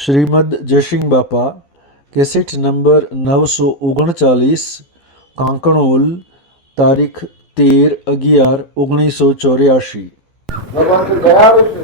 શ્રીમદ જયસિંહ બાપા cassette number 939 Kankanol તારીખ 13/11/1984। ભગવાન તો દયાળુ છે.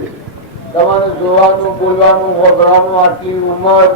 તમારે જોવાનું બોલવાનું વગડાનું આટલી ઉંમર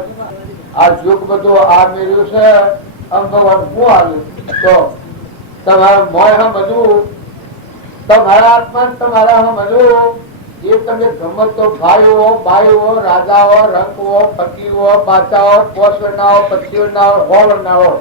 આ યુગ બધો આ મેળ્યો છે. આમ ભગવાન શું આવ્યું તો તમારા મોય સમજવું, તમારા આત્મા તમારા સમજવું. એ તમે ગમે તો ભાઈઓ બાઈઓ રાજાઓ રંકવો ફકીરો પાચાઓ પોષનાઓ પક્ષીઓના હોળનાઓ,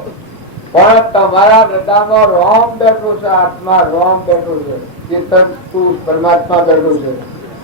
પણ તમારા હૃદયમાં રોમ બેઠો છે. આત્મા રોમ બેઠો છે. ચેતન તું પરમાત્મા બેઠો છે.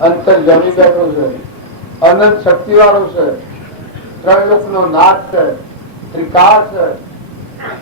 અંતર જમી બેઠો છે. અનંત શક્તિ વાળો છે. ત્રણલોક નો નાથ છે. ત્રિકાળ છે.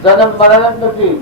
જન્મ મરણ નથી,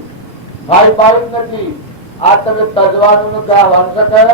ભાઈ ભાઈ નથી. આ તમે તજવાનું ગાવાનું શકે,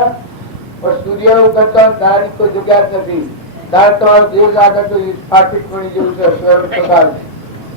પણ સૂર્ય ઉગતો તારી કોઈ જગ્યા જ નથી. તારે તમારો દેવ લાગે તો ફાટી પડી જેવું છે. સ્વયં પ્રકાશ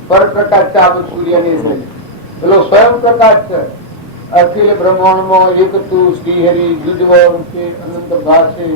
પરપ્રકાશ છે. આ સૂર્યની છે પેલો સ્વયં પ્રકાશ છે. અખિલ બ્રહ્માંડમાં એક તું શ્રી હરિ જુદવો અનંત ભાષે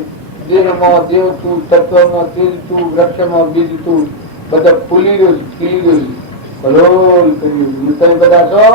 દેહમાં દેવ તું તત્વમાં તેજ તું વૃક્ષમાં બીજ તું બધા ફૂલી રહ્યું છે, ખીલી રહ્યું છે. કલોલ કર્યું તમે બધા છો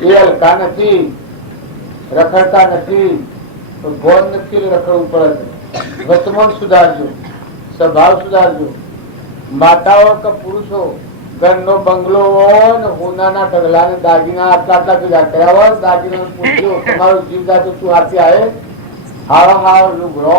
એ હલકા નથી, રખડતા નથી. ગોળ નથી રખડવું પડે છે. વર્તમાન સુધારજો, સ્વભાવ સુધારજો. માતાઓ કે પુરુષો ઘરનો બંગલો હોય ને હોનાના ઢગલા ને દાગીના આટલા આટલા ભેગા કર્યા હોય, દાગીના પૂછ્યો તમારું જીવ જાતું તું હાથી આવે હાવ હાવ લુગડો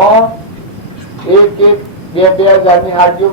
એક એક બે બે હજારની હાજરીઓ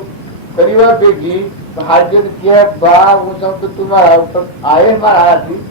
કરી હોય ભેગી હાજર કે બા હું સમજુ તું મારા ઉપર આવે મારા હાથી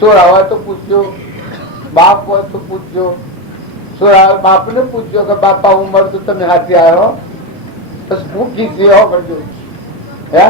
સોરા હોય તો પૂછજો, બાપ હોય તો પૂછજો. બાપ ને પૂછજો કે બાપા હું મળતું તમે હાથી આવ્યો બસ હું ખીચી કરજો. હે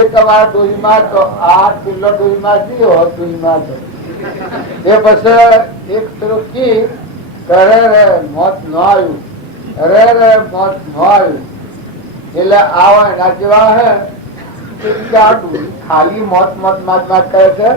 એક અમારા ડોહીમાં તો 8 કિલો ડોહીમાં દીધો ડોહીમાં તો એ પછી એક પેલો કી કરે રે મોત ન આવ્યું, અરે રે મોત ન આવ્યું. એટલે આવો એના જેવા હે ખાલી મોત મોત માત માત કરે છે.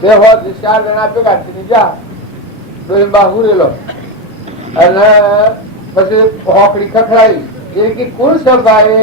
તે હોત 4 જણા ભેગા થઈ જા બાહુરેલો અને પછી હોકડી ખખડાઈ. એ કે કોણ સભાએ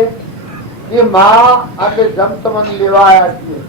કે માં આપણે જમ તમને લેવા આવ્યા છીએ.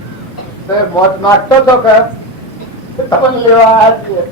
તો મોત માગતો હતો કે તમને લેવા આવ્યા છીએ.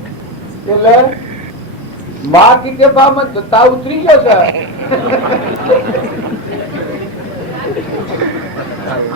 એટલે માં કે બા મને જતા ઉતરી ગયો છે.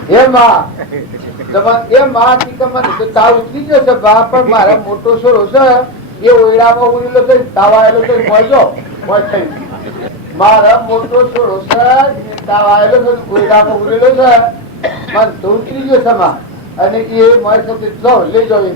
એ માં જતા ઉતરી ગયો છે બા, પણ મારા મોટો છોરો છે એ ઓયડામાં ઉડેલો છે, તાવાયેલો છે. મોજો મોજ થઈ મારા મોટો છોડો છે તાવાયેલો છે, ઓયડામાં ઉડેલો છે. મને તો ઉતરી ગયો છે માં, અને એ મોજ સાથે જાઓ લઈ જાઓ.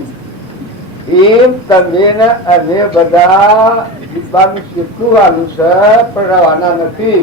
એમ તમે ને અમે બધા દીપાનું કેટલું વાલું છે પણ રવાના નથી.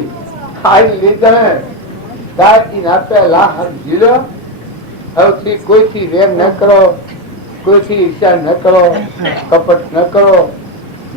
ખાઈ લીધે એના પહેલા સમજી લો. હવે કોઈથી વેમ ન કરો, કોઈથી ઈર્ષા ન કરો, કપટ ન કરો.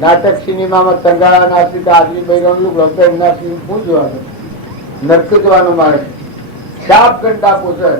નાટક સિનેમામાં તંગાળા નાસી આદમી બૈરાનું લોકોનું નાસી શું જોવાનું? નરક જોવાનું મારે. ચાપ ઘંટા પૂછે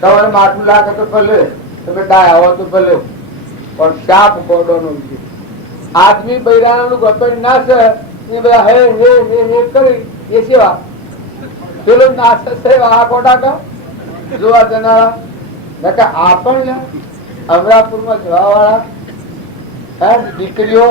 તમારે માથું લાગે તો ભલે, તમે ડાય આવો તો ભલે, પણ ચાપ ગોડો નો છે. આદમી બૈરાનું ગોપન નાશે એ બધા હે હે હે હે કરી એ સેવા પેલો નાશે આ ગોડા કા જોવા જનારા આપણને અમરાપુરમાં જવા વાળા દીકરીઓ,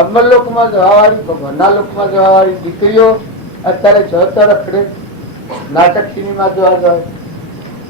અમરલોક માં જવા વાળી, ભગવાનના લોકમાં જવા વાળી દીકરીઓ અત્યારે જતા રખડે, નાટક સિનેમા જોવા જાય.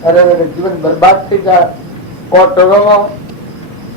અરે જીવન બરબાદ થઈ જાય.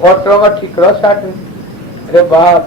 ઓટોમાં ઠીકરો સાટે. અરે બાપ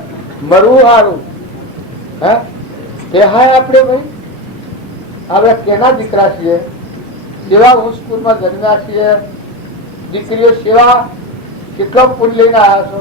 મરવું સારું. હે કે હાય આપણે ભાઈ આપણે કેના દીકરા છીએ? સેવા સ્કૂલમાં જન્મ્યા છીએ. દીકરીઓ સેવા કેટલો પુલ લઈને આવ્યા છો?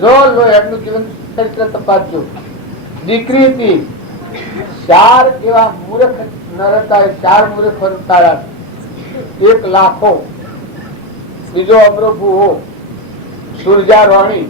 જો લો એમનું જીવન ચરિત્ર તપાસજો. દીકરી હતી 4 એવા મૂર્ખ નરતા, 4 મૂર્ખ તારા, એક લાખો. બીજો અમરો ભૂવો, સુરજા રોણી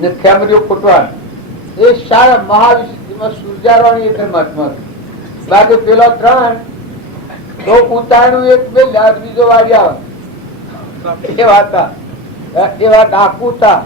ને ખેમરીઓ કોટવાડ. એ 4 મહાવિષ્ણુમાં સુરજા રોણી એક મહાત્મા. બાકી પેલો 3 તો ઉતારનું એક બે બીજો વાળી આવે એવા હતા. એવા ડાકુ હતા.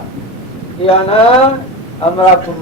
અમરાપુર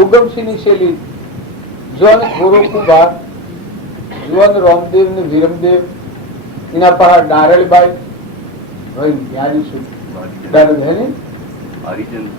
ઉગમસિંહ ની શૈલી જોન ગોરો કુંભાર જીવન રામદેવ ને વિરમદેવ એના પર નારળબાઈ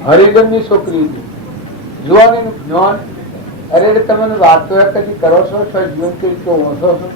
હરિજન ની છોકરી હતી. જુવાનીનું જ્ઞાન. અરે તમે વાતો કદી કરો છો, જીવન કેવી રીતે ઓછો છો?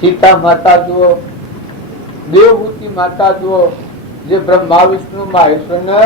સીતા માતા જુઓ, દેવહૂતિ માતા જુઓ, જે બ્રહ્મા વિષ્ણુ મહેશ્વર ને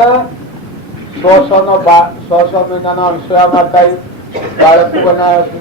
100 મહિનાના અંશુરામાં થાય બાળકો બનાવ્યા છે.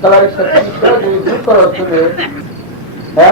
તમારી શક્તિ શું કરો છો? હે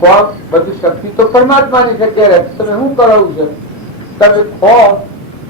કોણ? બધી શક્તિ તો પરમાત્માની છે. કે તમે શું કરાવું છે? તમે ખો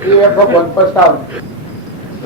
એ ભગવાન પસાવ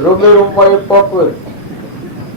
રૂમે રૂમમાં એ પકવે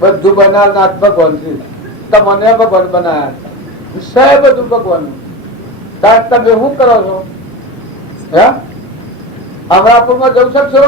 બધું બનાવનાર ભગવાન છે. તમને ભગવાન બનાવ્યા સાહેબ બધું ભગવાન. તમે શું કરો છો? હે અમરાપુરમાં જઈ શકશો?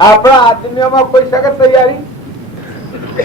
આપણા આદમીઓમાં કોઈ શકે તૈયારી?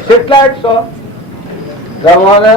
કેટલા 100 રમોને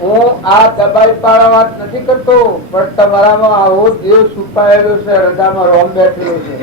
હું આ દબાઈ પાડવા વાત નથી કરતો, પણ તમારામાં આવો દેવ છુપાયેલો છે, હૃદયમાં રોમ બેઠેલો છે.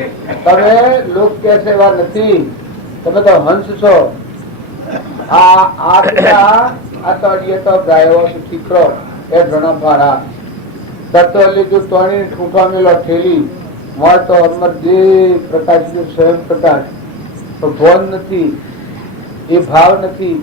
તમે લોક કે છે એવા નથી, તમે તો હંસ છો. આ તો ગાયો ઠીકરો એ ઘણા ભાડા તત્વ લીધું તોણી ઠૂંઠા મેલો ઠેલી મોર તો અમર જે પ્રકાશ સ્વયં પ્રકાશ ભગવાન નથી, એ ભાવ નથી,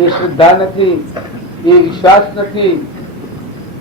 એ શ્રદ્ધા નથી, એ વિશ્વાસ નથી.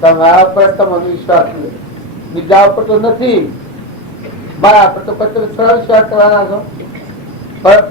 તમારા પર તમને વિશ્વાસ નથી, બીજા ઉપર તો નથી. મારા પર તો પછી થોડા વિશ્વાસ કરવાના છો. પણ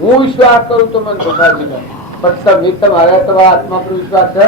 હું વિશ્વાસ કરું તો મને ધોકાજી જાય. પણ તમે તમારા આત્મા પર વિશ્વાસ છે?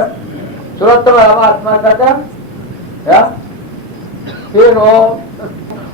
ચલો તમારા આત્મા કાકા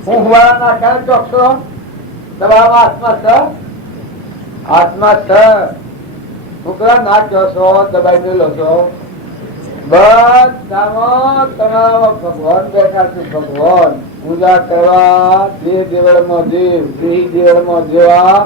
હું હુવાળા નાખ્યા ચોકસો તમારા આત્મા છે? આત્મા છે. છોકરા ના જશો દબાઈ મેલો છો. બધામાં તમારામાં ભગવાન બેઠા છે. ભગવાન પૂજા કરવા દેહ દેવળમાં દેવ, દેહી દેવળમાં દેવા,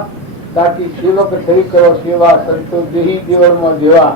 તાકી સેવક થઈ કરો સેવા. સંતો દેહી દેવળમાં દેવા,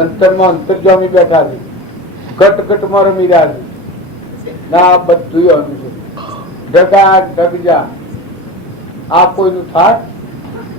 અંતરમાં અંતર્જામી બેઠા છે. ઘટ ઘટમાં રમી રહ્યા છે. ના બધું આનું છે. ઢગા ઢગજા. આ કોઈનું થાય?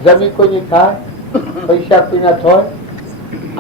જમી કોઈની થાય? પૈસા કોઈના થાય?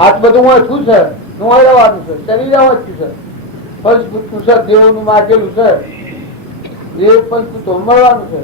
આ બધું શું છે? રહેવાનું છે. શરીર આવવાનું છે. પંચભૂતનું છે, દેવોનું માગેલું છે. એ પંચભૂતો મળવાનું છે.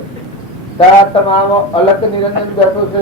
તારા તમારામાં અલગ નિરંજન બેઠો છે.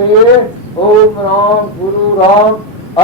ઓમ રામ ગુરુ રામ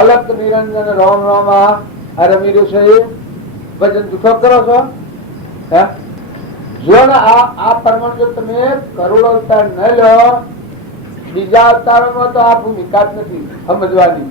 અલગ નિરંજન રામ રામ આ રમી રહ્યું છે. ભજન દુઃખો કરો છો? જો ને આ પ્રમાણ જો તમે કરોડ અવતાર ન લો, બીજા અવતારોમાં તો આ ભૂમિકા જ નથી સમજવાની.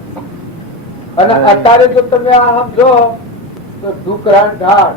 અને અત્યારે જો તમે આ સમજો તો દુકરાન ઢાળ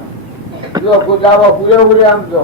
જો ગુજાવો હુરે હુરે સમજો.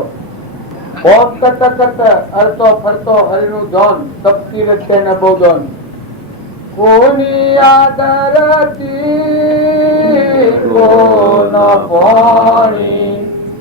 ઓમ કરતા કરતા અરતો ફરતો હરિનું ધન તપતી રચે ને બોધન. કોની આદરતી કોન પાણી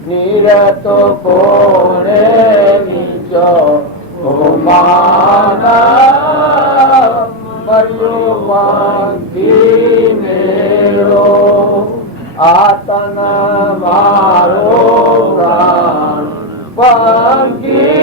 નિરતો કોણે નીચો માના મર્યો માંગી મેળો આતન મારો પ્રાણ પાંગી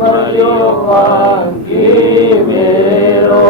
મર્યો માંગી મેળો.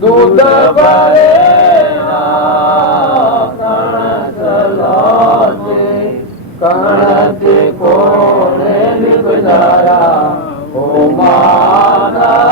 દૂધ ભરે કણતે કોણે નિપજાયા ઓ માના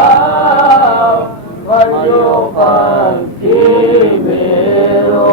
મર્યો પંખી મેરો.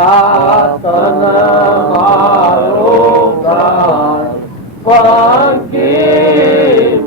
આતન મારો પ્રાણ પંખી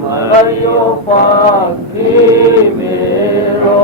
મર્યો પંખી મેરો.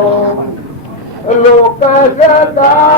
લોક સદાયા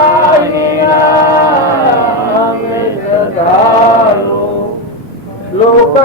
લોક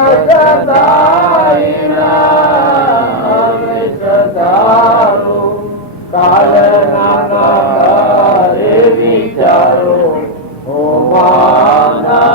સદારો કાલ નાના વિચારો ઓ માના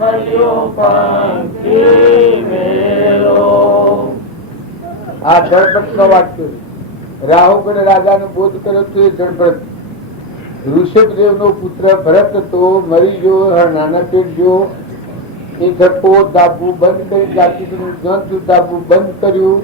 મર્યો પંખી મેલો. આ જળભટ નો વાક્ય રાહુગણ રાજાને બોધ કર્યો તો એ જળભટ. ઋષભદેવ નો પુત્ર ભરત તો મરી ગયો, નાના પેટ ગયો. એ ધક્કો દાબવું બંધ કરી જાતિનું ગ્રંથ દાબવું બંધ કર્યું.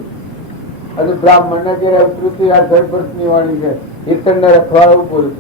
અને બ્રાહ્મણને જયારે અવતૃતિ આ ધર્મની વાણી છે ઈતરને રખવાડવું બોલું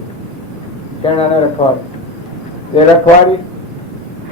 શેણાને રખવાડી એ રખવાડી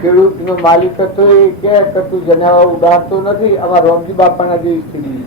ખેડૂત નો માલિક હતો એ કે તું જનાવા ઉડાડતો નથી. આમાં રોમજી બાપાના જેવી સ્થિતિ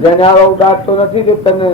જનાવા ઉડાડતો નથી કે તને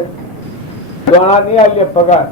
દોણા નહીં આવીએ પગાર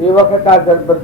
એ વખત આ ધર્મ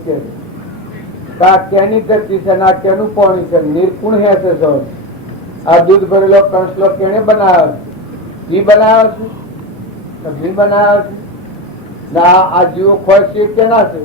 કે કેની ધરતી છે ના કેનું પાણી છે નિર્ગુણ હે છે સૌ આ દૂધ ભરેલો કંસલો કેને બનાવ્યો ઘી બનાવ્યો છે ઘી બનાવ્યો છે ના આ જીવો ખોય છે કેના છે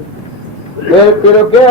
એ પેલો કે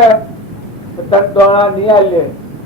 તન દોણા નહીં આવીએ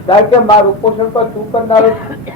કારણ કે મારું પોષણ પર તું કરનારો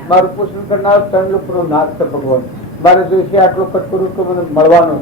મારું પોષણ કરનારો ત્રણ લોકો નાથ છે ભગવાન મારે જોઈશે આટલો કટ કરું તો મને મળવાનો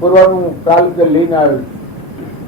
પૂરવાનું પ્રાલુદ્ય લઈને આવ્યું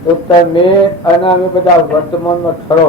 તો તમે અને અમે બધા વર્તમાનમાં ખરો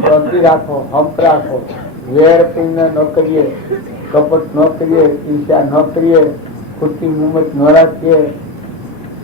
શાંતિ રાખો હંપ રાખો વેર પુણ્ય ન કરીએ કપટ ન કરીએ ઈર્ષ્યા ન કરીએ ખોટી મુમત ન રાખીએ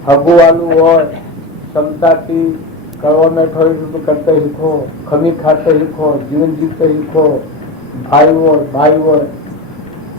હગુવાલું હોય ક્ષમતાથી કડવા મેઠો કરતા શીખો ખમી ખાતા શીખો જીવન જીવતા શીખો ભાઈ હોય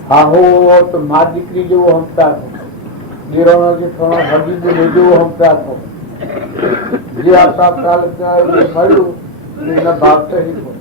હાહુ હોય તો મા દીકરી જેવો હંપતા દીરોનો જે થોડો હબીબુ ને જેવો હંપતા જે આપણા મળ્યું એના ભાવતા શીખો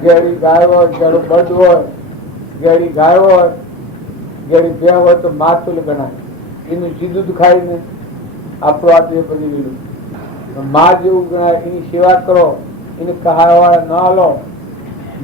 ગેડી ગાય હોય ગેડું બળ હોય ગેડી ગાય હોય ગેડી બે હોય તો માતુલ ગણાય એનું સીધું ખાઈને આપણું આ તે બધી લીધું માં જેવું ગણાય એની સેવા કરો એને કહાવાળા ન હાલો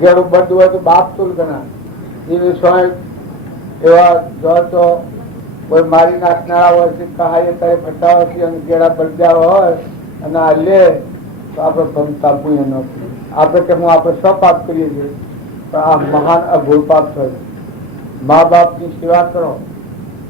ગેડું બળ હોય તો બાપ તુલ ગણાય એનું સ્વયં એવા જો તો કોઈ મારી નાખનારા હોય છે કહાય ત્યારે ફટાવા છે અને ગેડા બળજા હોય અને આ લે તો આપણે ભમતા પૂય ન આપણે કે હું આપણે સ્વપાપ કરીએ છીએ પણ આ મહાન અઘોર પાપ છે. મા બાપની સેવા કરો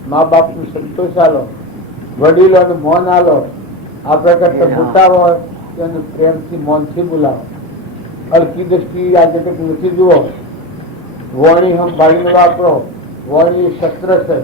મા બાપનું સંતોષ આલો વડીલોને મોન આલો આપણે કરતા મોટા હોય એને પ્રેમથી મોનથી બોલાવો અલકી દ્રષ્ટિ આ જગત નથી જુઓ વાણી હમ ભાઈને વાપરો વાણી શસ્ત્ર છે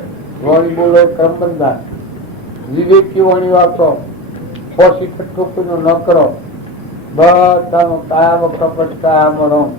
વાણી બોલો ક્રમ બંધાય વિવેકી વાણી વાપરો ખોસી ખટોકીનો ન કરો બધાનો કાયામાં કપટ કાયામાં રમ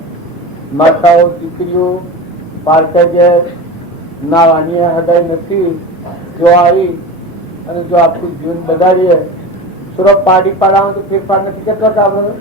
માતાઓ દીકરીઓ પારકા ના વાણીએ હદાય નથી જો આવી અને જો આપણું જીવન બગાડીએ સુરત પાડી પાડામાં તો ફેરફાર નથી કરતો કે આપણે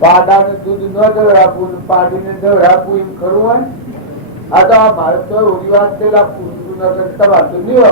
પાડાને દૂધ ન દવડાવવું પાડીને દવડાવવું એમ ખરું હોય. આ તો આ મારે તો ઓલી વાત થયેલા પૂછવું ન કરતા વાતું નહીં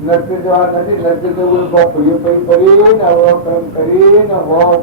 નરકી જવા નથી નરકી જવું કરીને અવક્રમ કરીને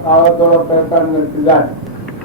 કાળો ધોળો પહેરતા નરકી જાય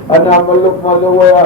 અને આ મલ્લુકમાં જવું હોય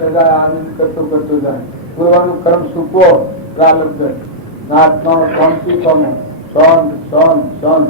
સદા આનંદ કરતું જાય પૂર્વાનું ક્રમ સૂકવો પ્રાલબ્ધ આત્માનો શાંતિ પામો શાંત શાંત શાંત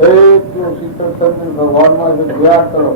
એક શીતળચંદ્ર ભગવાનમાં જોયા કરો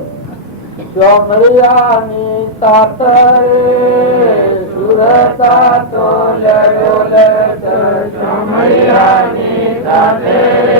ચોમડિયાની તાતરે સુરતા તો ચોમડિયાની તાતરે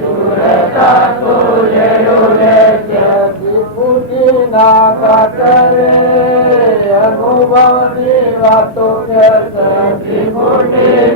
સુરતા તો ના કાતરે અનુભવની વાતો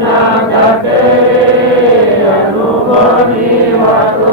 ના કાતે અનુભવની વાતો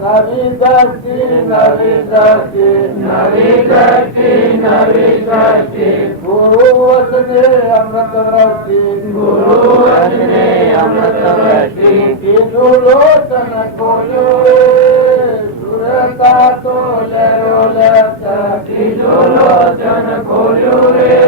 નવી ધરતી નવી ધરતી નવી ધરતી નવી ધરતી ગુરુ વચને અમૃત વૃષ્ટિ ગુરુ વચને અમૃત વૃષ્ટિ કીધું લોચન ખોલ્યું સુરતા તો લેરો લેતા કીધું લોચન ખોલ્યું રે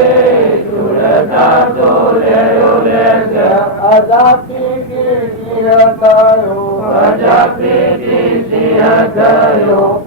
સુરતા તો લેરો લેતા અજાપી કીર્તિયો અજાપી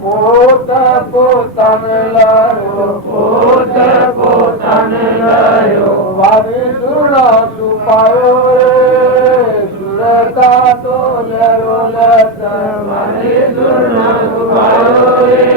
પોતા પોતાને લાયો પોતા પોતાને લાયો વારી સુરા છુપાયો રે સુરતા તો લેરો લેતા વારી સુરા છુપાયો રે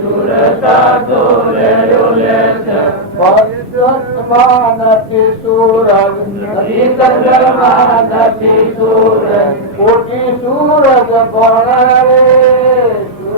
સુરતા તો લેરો લેતા પરિચંદ્રમાં નથી સૂરજ નથી ચંદ્રમાં નથી સૂરજ કોટી સૂરજ ભણે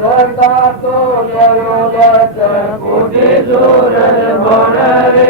સુરતા તો લેરો લેત કોટી સુરજ બણ રે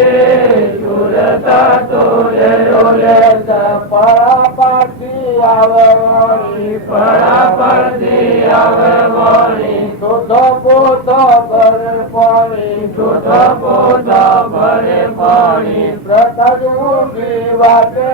સુરતા તો લેરો લેત પરાપરથી આવે વળી પરાપરથી આવે વળી શુદ્ધ પોત ભરે પાણી શુદ્ધ પોત ભરે પાણી પ્રકટ ઉભી વાતે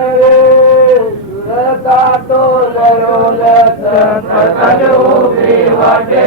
સુરતા તો લેરો લેત પ્રકટ ઉભી વાતે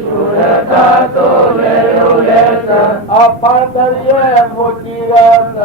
સુરતા તો લેરો લેત અપાર દરિયે મોતી રસ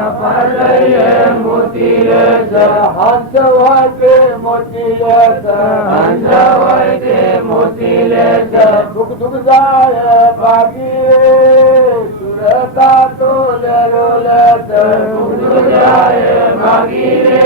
અપાર દરિયે મોતી રસ હંસ વાગે મોતી રસ હંસ વાગે મોતી રસ દુઃખ દુઃખ જાય ભાગી સુરતા તો લેરો લેત દુઃખ દુઃખ જાય ભાગી રે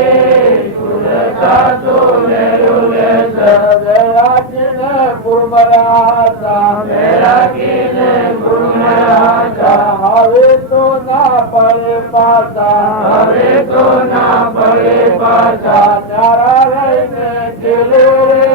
સુરતા તો લેરો લેત વેરાગીને ગુરમરાજા વેરાગીને ગુરમરાજા હવે તો ના પડે પાછા હવે તો ના પડે પાછા નારા રહીને ગેલે રે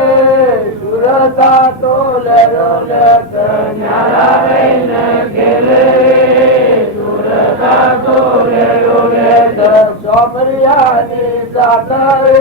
સુરતા તો લેરો લેત નારા રહીને ગેલે સુરતા તો લેરો લેત સોમરિયાની દાતા રે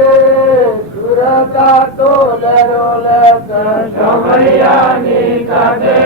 સુરતા તો લેરો લેત સોમરિયાની કાઢે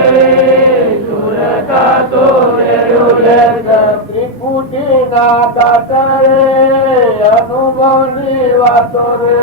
સુરતા તો લેરો લેત ત્રિકુટીના દાતા રે અનુભવની વાતો રે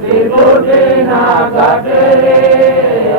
ત્રિકુટીના કાઢે રે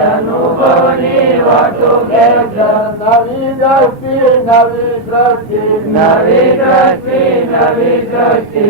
અનુભવની વાતો કે નવી દ્રષ્ટિ નવી દ્રષ્ટિ નવી દ્રષ્ટિ નવી દ્રષ્ટિ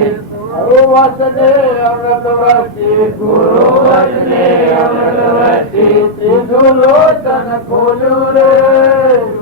ગુરુ વચને અમૃત વસ્તી ગુરુ વચને અમૃત વસ્તી ત્રીજું લોચન ખોલ્યું રે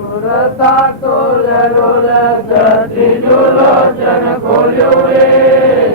સુરતા તો લેરો લેત ત્રીજું લોચન ખોલ્યું રે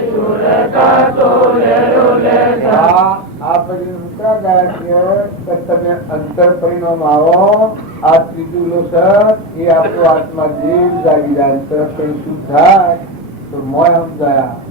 સુરતા તો લેરો લેત આ પછી તમે અંતર પરિણામ આવો આ ત્રીજું લોચન એ આપણો આત્મા જીવ જાગી જાય અંતર કઈ શુદ્ધ થાય તો મોય સમજાયા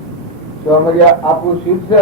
ચોમરિયા આપણું શીત છે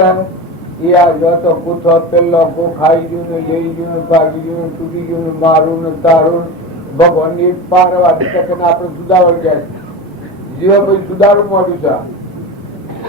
એ આ જતો પૂછો પેલો કો ખાઈ ગયું ને લઈ ગયું ને ભાગી ગયું ને તૂટી ગયું ને મારું ને તારું ભગવાન ની પારવા આપણે સુધારવા જાય જીવા પછી સુધારવું મળ્યું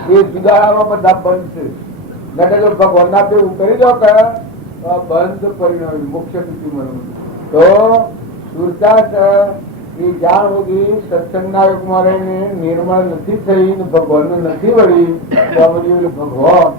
છે એ સુધારામાં બધા બંધ છે નકે જો ભગવાન ના પેલું કરી દો કે બંધ પરિણામ મુખ્ય સ્થિતિ મળવું તો સુરતા છે એ જ્યાં સુધી સત્સંગના યુગમાં રહીને નિર્મળ નથી થઈ ને ભગવાન નથી વળી ભગવાન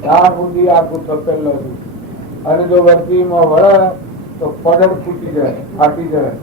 ત્યાં સુધી આખું થપેલો છે અને જો વર્તીમાં વળે તો પડર ફૂટી જાય ફાટી જાય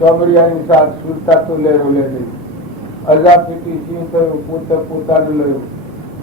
ચોમરિયાની સાથ સુરતા તો લેરો લે નહીં અજા પીટી સિંહ થયું પોતે પોતાનું લયું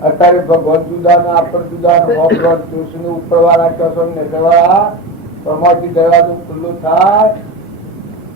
અત્યારે ભગવાન જુદા ને આપણ જુદા ને ઉપર વાળા કસો ને દવા પ્રમાથી દરવાજો ખુલ્લું થાય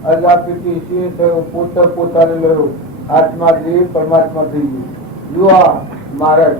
અજાપીથી સિંહ થયું પોતે પોતાને લયું આત્મા થી પરમાત્મા થઈ ગયું યુવા મારક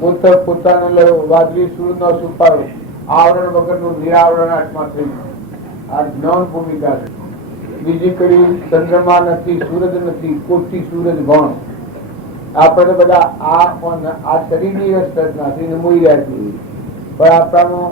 પોતે પોતાને લયો વાદળી સૂર નો સુપારો આવરણ વગરનું નિરાવરણ આત્મા થઈ ગયું આ જ્ઞાન ભૂમિકા છે બીજી કડી ચંદ્રમા નથી સૂરજ નથી કોટી સૂરજ ભણ આપણે બધા આ શરીરની રસના મોઈ રહ્યા છીએ પણ આપણાનો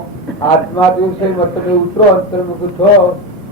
આત્મા દિવસે મતલબ ઉતરો અંતર્મુખ થો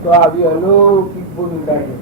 તો આવી અલૌકિક ભૂમિકા છે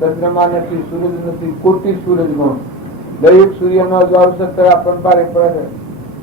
ચંદ્રમા નથી સૂરજ નથી કોટી સૂરજ ભણ દરેક સૂર્ય નો જ્વાળ સત્તર આપણને ભારે પડે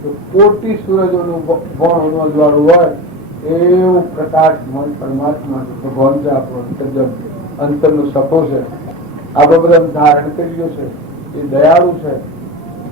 તો કોટી સૂરજોનું ભણ જ્વાળું હોય એવું પ્રકાશ મન પરમાત્મા છે ભગવાન છે આપણો અંતરનો સફો છે આપણે બધા ધારણ કર્યો છે એ દયાળુ છે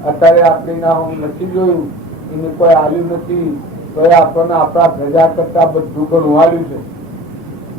અત્યારે આપણે ના હું નથી જોયું એને કોઈ આવ્યું નથી તો આપણને આપણા પ્રજા કરતા બધું ઘણું આવ્યું છે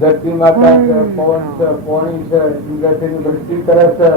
ધરતી માતા છે પવન છે પોણી છે સૂર્યની વૃષ્ટિ કરે છે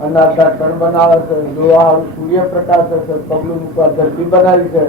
અનાજના કણ બનાવે છે જોવા સૂર્યપ્રકાશ છે પગલું મૂકવા ધરતી બનાવી છે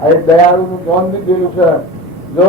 આ દયાળુ નું ધોન દીધેલું છે જો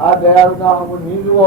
આ દયાળુ ના હું નીજવો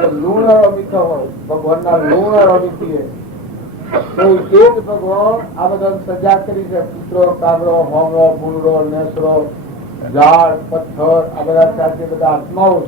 તો લૂણ રમી હોય ભગવાન ના લૂણ રમી તો એ જ ભગવાન આ બધા સજા કરી છે પુત્રો કાગડો હોમરો મૂળડો નેસરો ઝાડ પથ્થર આ બધા સાથે બધા આત્માઓ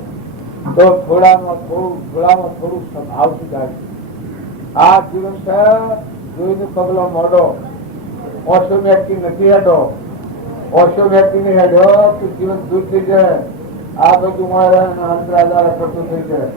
તો થોડામાં થોડું સ્વભાવ સુધારે આ જીવન છે જોઈને પગલો મોડો ઓટોમેટિક નથી હેડો ઓટોમેટિક ને હેડો તો જીવન દૂર થઈ જાય આ બધું મારા અંતરાધાર કરતું થઈ જાય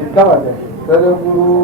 એટલા માટે સદગુરુ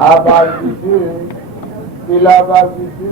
આ બાજુ છે પેલા બાજુ છે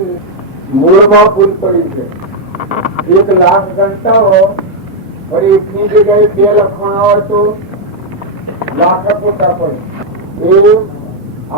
મૂળમાં ભૂલ પડી છે 1 લાખ ઘંટાઓ ફરી એકની જગ્યાએ 2 લખવાના હોય તો લાખ પોતા પડે એ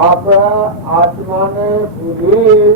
આપણા આત્માને ભૂલી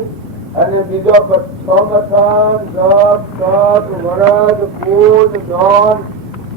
અને બીજો બધો મથન જપ તપ વ્રત પૂજ દાન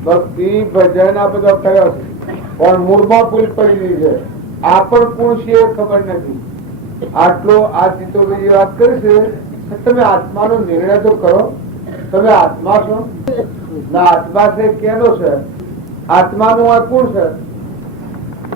ભક્તિ ભજન આ બધો કર્યો છે પણ મૂળમાં ભૂલ પડી છે આ પણ કોણ છે એ ખબર નથી આટલો આ જીતોભાઈ વાત કરી છે તમે આત્માનો નિર્ણય તો કરો તમે આત્મા છો ના આત્મા છે કેનો છે આત્માનું આ કોણ છે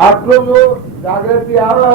આટલો જો જાગૃતિ આવે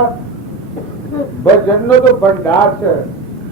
ભજન નો તો ભંડાર છે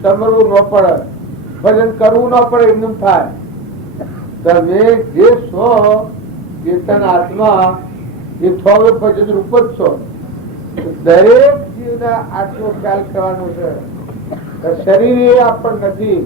સમરવું ન પડે ભજન કરવું ન પડે એમનું થાય તમે જે છો ચેતન આત્મા એ થોડો ભજન રૂપ જ છો દરેક જીવના આટલો ખ્યાલ કરવાનો છે શરીર એ આપણ નથી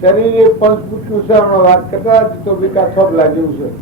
શરીર એ પંચભૂતનું છે હમણાં વાત કરતા તો વિકાસ થોભલા જેવું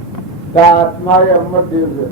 છે આત્મા એ અમરદેવ છે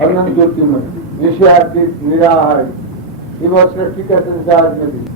અનંત જ્યોતિમય નિશ્ચયાતીત નિરાહારી એમાં સૃષ્ટિ કે સંસાર નથી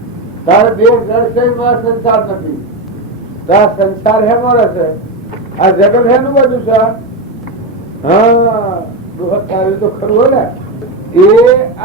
તારે દેહ જળ છે એમાં સંસાર નથી તારા સંસાર હેમાં રહેશે આ જગત હેનું બધું છે હા બૃહદ તારી તો ખરું હોય ને એ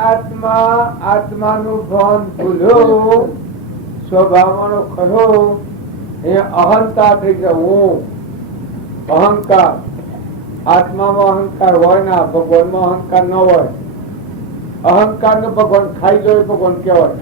આત્માનું ભાન ભૂલ્યો સ્વભાવનો ખરો એ અહંકાર થઈ જાય હું અહંકાર આત્મામાં અહંકાર હોય ના ભગવાનમાં અહંકાર ન હોય અહંકાર ને ભગવાન ખાઈ જાય ભગવાન કહેવાય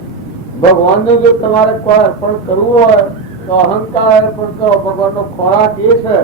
ભગવાન ને જો તમારે કોઈ અર્પણ કરવું હોય તો અહંકાર અર્પણ કરો ભગવાન નો ખોરાક એ છે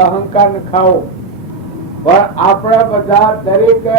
અહંકાર ને ખાઓ પણ આપણા બધા દરેક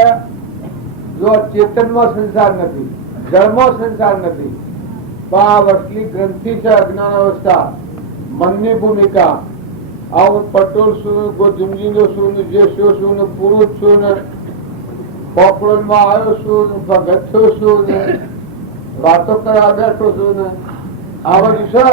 જો ચેતનમાં સંસાર નથી જળમાં સંસાર નથી તો આ વસલી ગ્રંથિ છે અજ્ઞાન અવસ્થા મનની ભૂમિકા આ હું પટોળ છું ગોધુમજીનો છું ને જે છું ને પુરુષ છું ને પોપડમાં આવ્યો છું ને ભગત થયો છું ને વાતો કરવા બેઠો છું ને આ બધું છે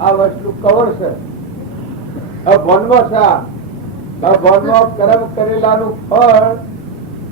આ વસ્તુ કવર છે ભનમાં છે ભનમાં કર્મ કરેલાનું ફળ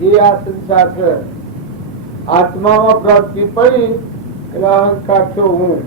એ આ સંસાર છે આત્મામાં ભ્રાંતિ પડી એટલે અહંકાર છો હું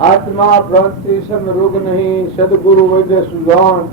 આત્મા ભ્રાંતિ સમ રોગ નહીં સદગુરુ વૈદ્ય સુજાન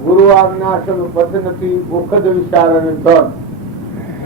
ગુરુ આજ્ઞા સમ પથ નથી મુખદ વિચાર અને ધન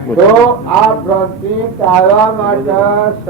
તો આ ભ્રાંતિ ટાળવા માટે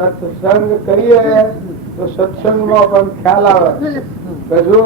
સત્સંગ કરીએ તો સત્સંગમાં પણ ખ્યાલ આવે કે જો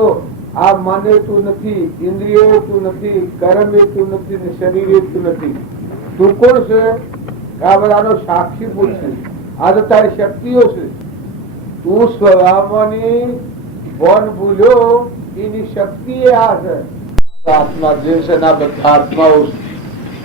આ મન તું નથી ઇન્દ્રિયો તું નથી કર્મ તું નથી ને શરીર તું નથી તું કોણ છે આ બધાનો સાક્ષી ભૂત છે આ તો તારી શક્તિઓ છે તું સ્વભાવની વન ભૂલ્યો એની શક્તિ એ આ છે આત્મા જે છે ના બધા આત્માઓ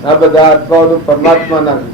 આ બધા આત્માઓ પરમાત્મા નથી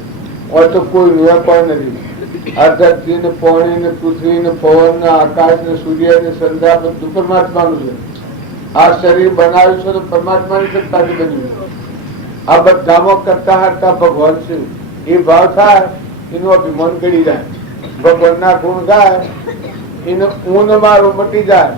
હોય તો કોઈ નિયમ પણ નથી આ ધરતી ને પાણી ને પૃથ્વી ને પવન ને આકાશ ને સૂર્ય ને સંધ્યા બધું પરમાત્માનું છે આ શરીર બનાવ્યું છે તો પરમાત્માની સત્તાથી બન્યું આ બધામાં કરતા હતા ભગવાન છે એ ભાવ થાય એનું અભિમાન કરી જાય ભગવાન ના ગુણ ગાય એનું ઊન મારું મટી જાય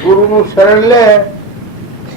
ગુરુ નું શરણ લે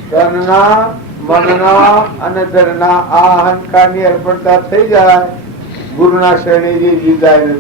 તનના મનના અને ધરના આ અહંકાર ની અર્પણતા થઈ જાય ગુરુના શરણે જે જીતાય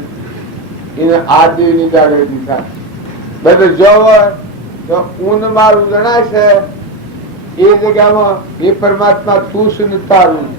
એને આદિની જાગૃતિ થાય બધું જો હોય તો ઊન મારું જણાય છે એ જગ્યામાં એ પરમાત્મા તું છે ને તારું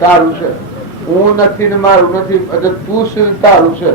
તારું છે હું નથી ને મારું નથી તું છે ને તારું છે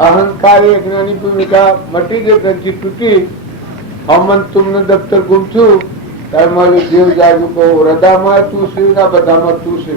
અહંકારી જ્ઞાની ભૂમિકા મટી ગઈ ગ્રંથિ તૂટી અમન તુમને દફતર ગુમ છું ત્યારે મારું દેવ જાગુ કહું હૃદયમાં તું છે ના બધામાં તું છે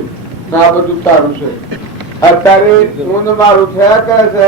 ના બધું તારું છે અત્યારે હું મારું થયા કરે છે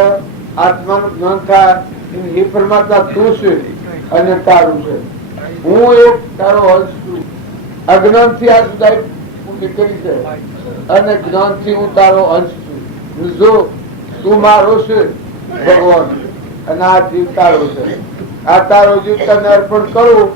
આત્માનું જ્ઞાન થાય એ પરમાત્મા તું છે અને તારું છે હું એક તારો અંશ છું અજ્ઞાન થી આ જુદાઈ નીકળી છે અને જ્ઞાન થી હું તારો અંશ છું જો તું મારો છે ભગવાન અને આ જીવ તારો છે આ તારો જીવ તને અર્પણ કરું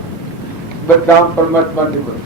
બધા પરમાત્મા ની બને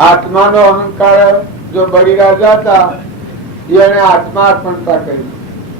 આત્માનો અહંકાર જો બળી રાજા હતા એને આત્મા અર્પણતા કરી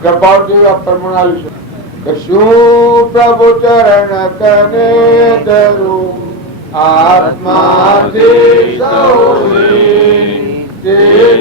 કૃપાળ જેવું આ પ્રમાણ આવ્યું છે શું પ્રભુ ચરણ કને ધરું આત્માથી સૌની તે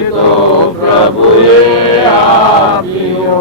તો પ્રભુએ આપ્યો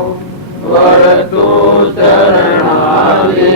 વરતો ચરણાલે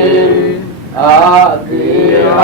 આગે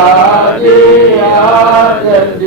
આગે આગળ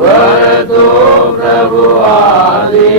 વરતો પ્રભુ આલે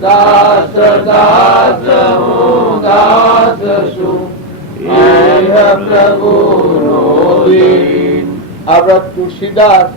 દાસ દાસ હું દાસ છું પ્રભુ નો આપણા તુલસીદાસ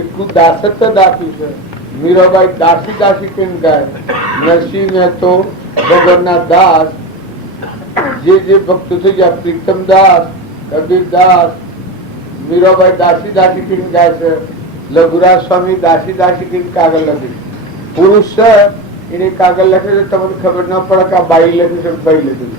એટલું દાસત્વ દાખ્યું છે. મીરાબાઈ દાસી દાસી કેમ ગાય. નરસિંહ તો ભગવાનના દાસ. જે ભક્તો થઈ ગયા પ્રીતમ દાસ, કબીર દાસ, મીરાબાઈ દાસી દાસી કેમ ગાય છે. લઘુરાજ સ્વામી દાસી દાસી કેમ કાગળ લખી. પુરુષ છે એને કાગળ લખે છે તમને ખબર ના પડે કે આ બાઈ લખ્યું છે ભાઈ લખ્યું.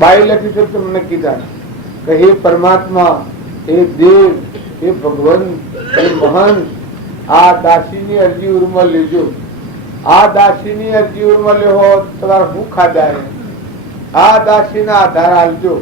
બાઈ લખ્યું છે તમને કીધા કે હે પરમાત્મા, હે દેવ, હે ભગવાન, હે મહંત, આ દાસીની અરજી ઉરમાં લેજો. આ દાસીની અરજી ઉરમાં લેવો તમારે હું ખાધા આ દાસીના આધાર આલજો.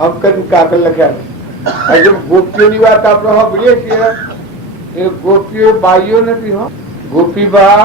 આમ કઈ કાગળ લખ્યા. હજુ ગોપીઓની વાત આપણે સાંભળીએ છીએ. એ ગોપીઓ બાઈઓ નથી. હો ગોપીબા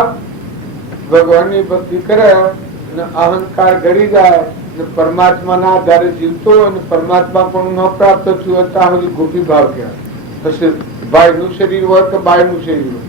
ભગવાનની ભક્તિ કરે અને અહંકાર ઘડી જાય ને પરમાત્માના આધારે જીવતો હોય અને પરમાત્મા પણ ન પ્રાપ્ત થયું ત્યાં સુધી ગોપી ભાવ કહેવાય. પછી ભાઈ નું શરીર હોય કે બાઈ નું શરીર હોય.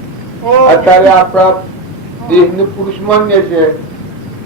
અત્યારે આપણા દેહ ને પુરુષ માન્ય છે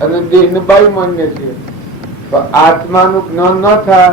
અને દેહ ને બાઈ માન્ય છે. આત્માનું જ્ઞાન ન થાય,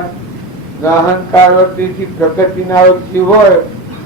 અહંકાર થી પ્રકૃતિ ના હોય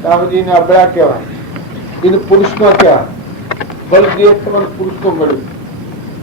ત્યાં સુધી એને અબળા કહેવાય. એને પુરુષ નો કહેવાય. બલ દેહ તમને પુરુષ નો મળ્યું.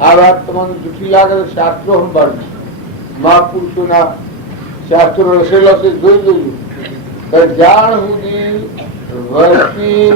આ વાત તમને જૂઠી લાગે તો શાસ્ત્રો સંભાળજો. મહાપુરુષોના શાસ્ત્રો રચેલો છે જોઈ જોયું. જાણ સુધી વર્તી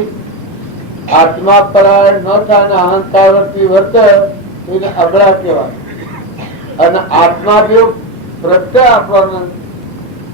આત્મા પરાયણ ન થાય ને અહંકાર વર્તી વર્તે તો એને અબળા કહેવાય. અને આત્મા જો પ્રત્યે આપણને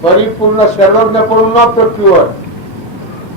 પરિપૂર્ણ સર્વજ્ઞ પણ ન પ્રત્યું હોય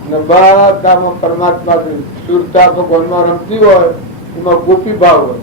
ને બધામાં પરમાત્મા સુરતા ભગવાનમાં રમતી હોય એમાં ગોપી ભાવ હોય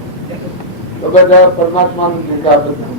તો બધા પરમાત્માનું ચિંતા બધા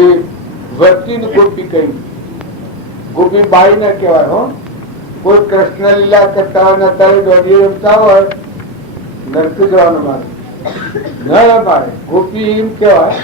એ વર્તી ગોપી કહી. ગોપી બાઈ ના કહેવાય. હો કોઈ કૃષ્ણ લીલા કરતા હોય ને અત્યારે દોડી રમતા હોય નરકી જવાનું મારે ન રમાડે. ગોપી એમ કહેવાય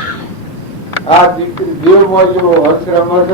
આ દીકરી દેવ મોજો હસ રમસ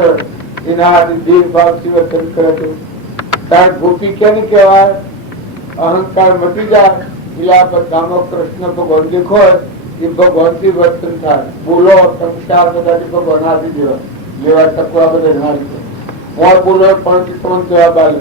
એના હાથે દેવ ભાવથી વર્તન કરે છે. ત્યારે ગોપી ક્યાંની કહેવાય? અહંકાર મટી જાય એટલે આ બધામાં કૃષ્ણ ભગવાન દેખો એ ભગવાન થી વર્તન થાય. બોલો સંસાર બધાથી ભગવાન આપી દેવા લેવા ટકવા બધા ના રીતે હું બોલો પણ તમને જવાબ આલે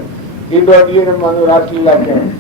એ દોડીએ રમવાનું રાસલીલા કહેવાય.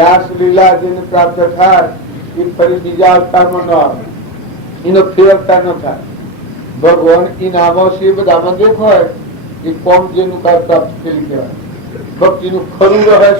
રાસલીલા જેને પ્રાપ્ત થાય એ ફરી બીજા અવતારમાં ન આવે. એનો ફેર અવતાર ન થાય. ભગવાન એ નામો છે એ બધામાં દેખાય એ કોમ જેનું કાંઈ પ્રાપ્ત થયેલી કહેવાય. ભક્તિનું ખરું રહસ્ય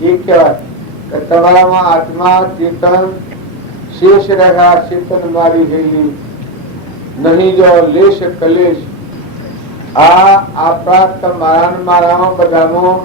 એ કહેવાય કે તમારામાં આત્મા ચેતન શેષ રહ્યા ચેતન મારી ગયેલી નહીં જો લેશ કલેશ. આ આપણા મારામાં બધામાં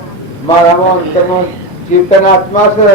મારામાં અંતરમાં ચેતન આત્મા છે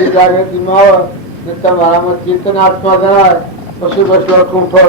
એ જાગૃતિમાં આવે ને તમારામાં ચેતન આત્મા જણાય પછી બસ કુંઠો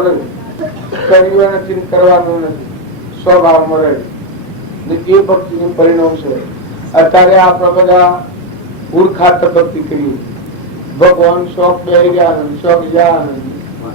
કર્યું નથી કરવાનું નથી સ્વભાવમાં રહે ને એ ભક્તિનું પરિણામ છે. અત્યારે આપણે બધા ઉર્ખાત ભક્તિ કરીએ. ભગવાન શોખ બેહી ગયા શોખ ગયા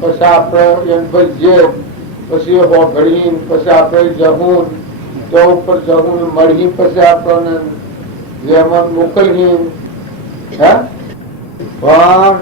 પછી આપણે એમ ભજીએ પછી હોઘડી પછી આપણે જવું તો ઉપર જવું મળી પછી આપણને જેમાં મોકલીએ. પણ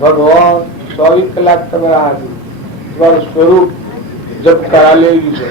ભગવાન 24 કલાક તમારા હાજર તમારું સ્વરૂપ જપ કરા લેવી છે.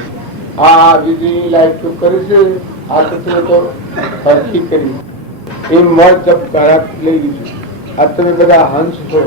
આ વિધિ લાઈફ કરી છે આ તો સરખી કરી એ મત જપ કરા લેવી છે. આ તમે બધા હંસ છો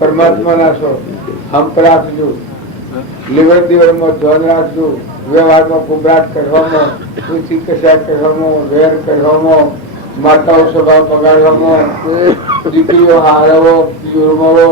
પરમાત્મા ના છો. હંપ રાખજો, લીવર દીવરમાં ધ્યાન રાખજો, વ્યવહારમાં ગુબરાટ કરવામાં, તુલસી કશા કરવામાં, વેર કરવામાં, માતાઓ સ્વભાવ બગાડવામાં, દીકરીઓ હારવો યુરમાવો,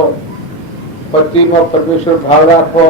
પતિમાં પરમેશ્વર ભાવ રાખવો.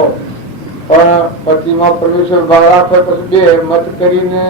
પણ પતિમાં પરમેશ્વર ભાવ રાખવો પછી બે મત કરીને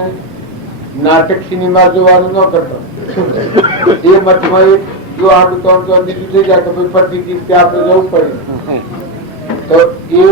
નાટક સિનેમા જોવાનું ન કરતો. એ મતમાં એક જો આટલું ત્રણ તો બીજું થઈ જાય તો પતિ આપણે જવું પડે. તો એ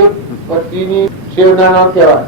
પતિની સેવના ન કહેવાય,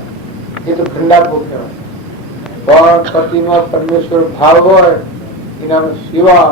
એ તો ખંડાપો કહેવાય. પણ પતિમાં પરમેશ્વર ભાવ હોય એનામાં સેવા,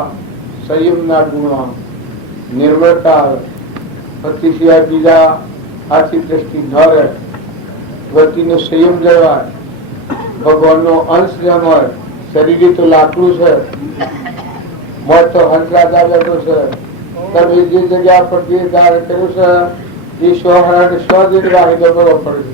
સંયમના ગુણો, નિર્મળતા આવે. પતિ સિવાય બીજા આર્થિક દ્રષ્ટિ ન રહે. પતિનો સંયમ જળવાય. ભગવાનનો અંશ જેમ હોય. શરીર તો લાકડું છે, મોત તો હંસ રાજા બેઠો છે. તમે જે જગ્યા પર જે કાર્ય કર્યું છે એ સ્વહરણ સ્વજન વાહિદો કરવો પડે.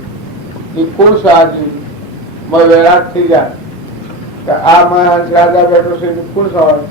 એ કોણ સાજી વેરાટ થઈ જાય કે આ માં હંસ રાજા બેઠો છે કોણ સવાય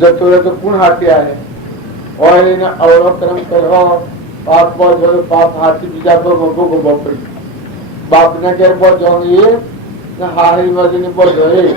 જતો રહે તો કોણ હાથી આવે હોય એને અવલોકન કરો. પાપ બહુ પાપ હાથી બીજા પર મોટો ગોબો પડી. બાપ ને ઘેર બહુ જઈએ ને હારી બાજુ બહુ જોઈએ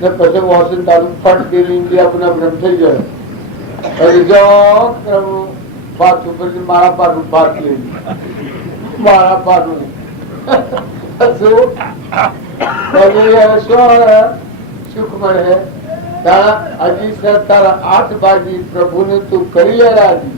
ને પછી વોશન તાલુક ફટ ગયેલી ઇન્ડિયા પુનઃ ભ્રમ થઈ ગયો. બાત ઉપર મારા પાછું બાત લઈ મારા પાછું સુખ મળે. હજી સર તારા 8 બાજી પ્રભુ ને તું કરી લે રાજી.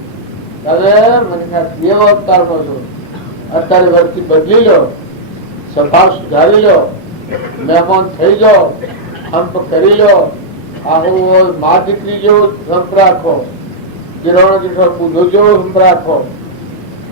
હવે મને કેવો અવતારમાં છો, અત્યારે વર્તી બદલી લો, સ્વભાવ સુધારી લો, મહેમાન થઈ જાઓ, હંપ કરી લો. આવું મા દીકરી જેવું હંપ રાખો, ગિરવણો જેટલો બુધો જેવો હંપ રાખો.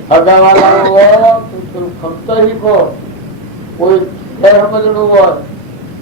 હગાવાળા હોય તો ખમતા શીખો. કોઈ ગેરસમજણું હોય,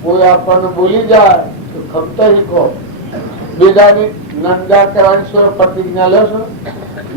કોઈ આપણને બોલી જાય તો ખમતા શીખો. બીજાની નંદા કરવાની શું પ્રતિજ્ઞા લેશો?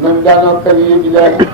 નંદા ન કરીએ બીજાની,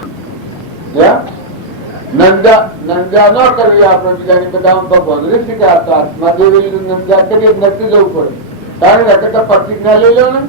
નંદા ન કરવી આપણે બીજાની. બધા ભગવાન શીખ્યા આત્મા દેવી નંદા કરીએ નક્કી જવું પડે. કારણ કે પ્રતિજ્ઞા લઈ લો ને,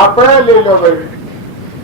આપણે લઈ લો ભાઈ.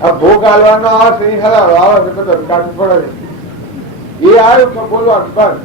આ ભોગ હાલવાનો આવે છે આવે છે બધું કાઢવું પડે. એ આવ્યું તો બોલવાનું બંધ.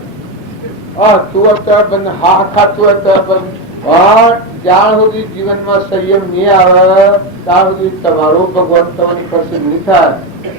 તું અત્યારે બંધ, હા ખાતું અત્યારે બંધ. પણ જ્યાં સુધી જીવનમાં સંયમ નહીં આવે ત્યાં સુધી તમારું ભગવાન તમારી પાસે નહીં થાય.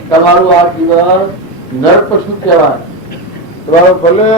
તમારું આ જીવન નર્ક શું કહેવાય? તમારો ભલે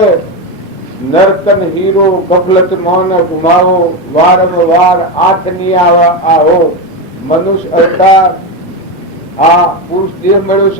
નર્તન હીરો ગફલત મૌન ગુમાવો, વારંવાર આઠ નહીં આવે આવો. મનુષ્ય અવતાર આ પુરુષ દેહ મળ્યો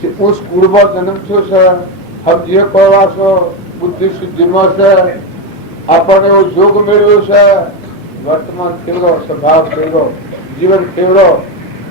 છે, પુરુષ કુળમાં જન્મ થયો છે, સમજીએ કરવા છો, બુદ્ધિ શુદ્ધિમાં છે, આપણને એવો જોગ મેળવ્યો છે. વર્તમાન ફેરવો, સ્વભાવ ફેરવો, જીવન ફેરવો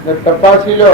ને તપાસી લો.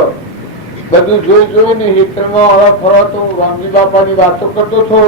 બધું જોઈ જોઈને હિત્રમાં હવે ફરો તો હું રામજી બાપાની વાતો કરતો હતો.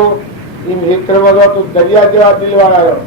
એમ હિત્રમાં તો દરિયા જેવા દિલવાળા રહ્યો,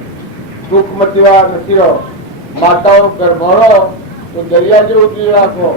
દુઃખમતી વાળા નથી રહો. માતાઓ ગરમાડો તો દરિયા જેવું દિલ રાખો.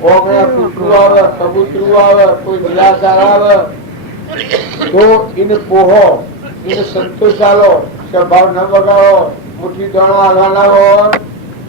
કૂતરું આવે, કબૂતરું આવે, કોઈ નિરાશાર આવે તો એને પોહો, એને સંતોષ આલો, સ્વભાવ ન બગાડો. મુઠ્ઠી દાણો આઘાના હોય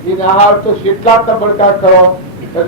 એને આહાર તો કેટલા તબડકા કરો.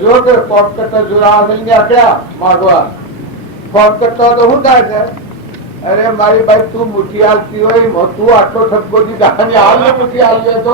જો કે કોમ કરતા જોડા થઈને આપ્યા માગવા. કોમ કરતા તો શું થાય છે? અરે મારી ભાઈ તું મુઠ્ઠી હાલતી હોય તું આટલો ઠપકો દીધાની હાલ ને મુઠ્ઠી હાલજો તો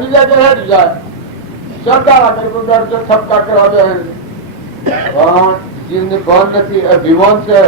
બીજા જરા જાય ઠપકા કરવા દે. પણ જીવને ભાન નથી, અભિમાન છે.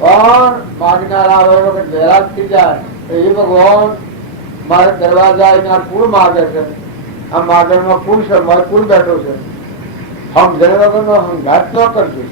પણ માગનાર આવે ગેરાજ થઈ જાય. એ ભગવાન મારે દરવાજા એના કુળ માગે છે. આ માગણ માં કુળ છે, મારે કુળ બેઠો છે. સમજણ વગર નો હંગાત ન કરજો,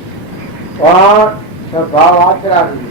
પણ સ્વભાવ હાથ રાખજો.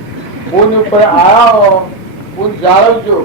પૂન ઉપર આવો, પૂન જાળવજો.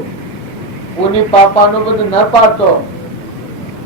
પૂની પાપાનું બધું ન પાડતો.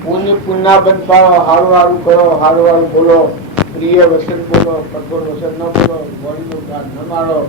પૂની પુના બંધ પાડો. હારું હારું કરો, હારું હારું બોલો, પ્રિય વચન બોલો, કઠોર વચન ન બોલો, બોડીનું કાન ન મારો.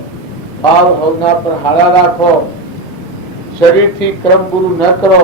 ભાવ હવના પર હારા રાખો. શરીરથી ક્રમ ગુરુ ન કરો.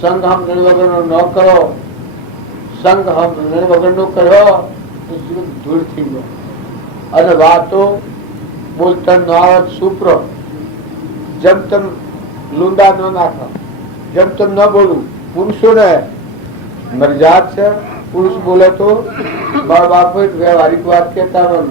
સંઘ હમણ વગરનો ન કરો. સંઘ હમણ વગરનો કર્યો તો જીવન દૂર થઈ ગયો. અને વાતો બોલતા ન આવત સુપ્રો. જેમ તેમ લૂંડા ન નાખો, જેમ તેમ ન બોલવું. પુરુષોને મરજાત છે. પુરુષ બોલે તો મા બાપ વ્યવહારિક વાત કહેતા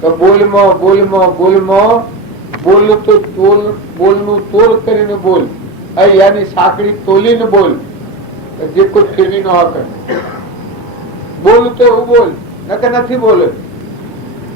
તો બોલમાં બોલમાં બોલમાં બોલનું તો તોલ, બોલનું તોલ કરીને બોલ. યાની સાંકડી તોલીને બોલ. જે કોઈ ફેરવી ન હકે બોલ તો એવું બોલ, નકર નથી બોલે.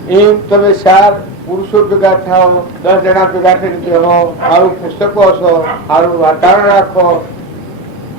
એમ તમે 4 પુરુષો ભેગા થાવ, 10 જણા ભેગા થઈને કહો, સારું પુસ્તકો છો, સારું વાતાવરણ રાખો.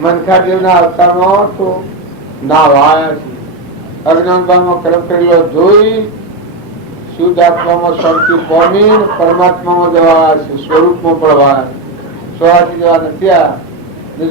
મનખા દેવના અવતારમાં તો ના વાયા છે. અજ્ઞાનભાવમાં કર્મ કરેલો જોઈ શુદ્ધ આત્મામાં શાંતિ પામી પરમાત્મામાં જવા છે, સ્વરૂપમાં પડવા સ્વરાથી જવા નથી આ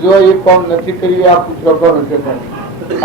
જો એ કામ નથી કર્યું આખું પ્રભાવ નથી કર્યું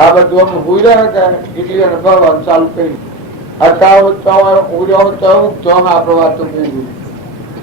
આ બધું અમે હુઈ રહ્યા હતા એટલે ભગવાન ચાલુ કરી હટાવો તો આપણે વાતો કરી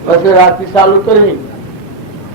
પછી રાતે ચાલુ કરી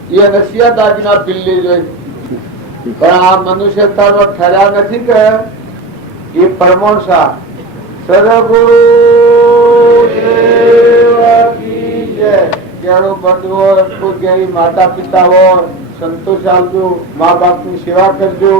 એ નસિયા દાદીના બિલ્લી જોઈ પણ આ મનુષ્ય તારો ઠર્યા નથી કે એ પરમોષા સદગુરુ કોઈ ઘેરી માતા પિતા હોય સંતોષ આપજો, મા બાપ ની સેવા કરજો,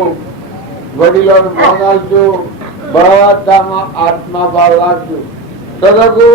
વડીલો નું માન આપજો, બધામાં આત્મા ભાવ રાખજો. સદગુરુ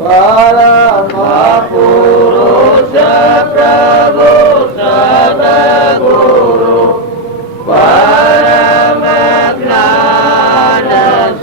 પરમપુરુષ પ્રભુ સદગુરુ પરમ જ્ઞાન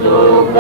સુખ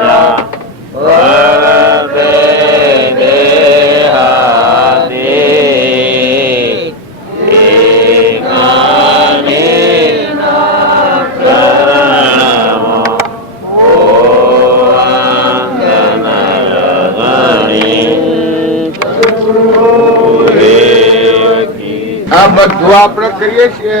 આ બધું આપણે કરીએ છીએ.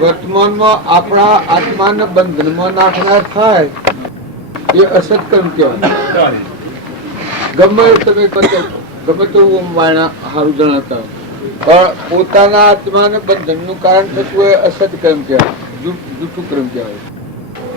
વર્તમાનમાં આપણા આત્માને બંધનમાં નાખનાર થાય એ અસત્કર્મ કહેવાય. ગમે તમે ગમે તેવું વાયણા સારું જણાતા પણ પોતાના આત્માને બંધનનું કારણ થતું એ અસત્કર્મ કહેવાય, જૂઠું કર્મ કહેવાય.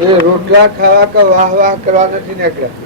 એ રોટલા ખાવા કે વાહ વાહ કરવા નથી નીકળ્યા,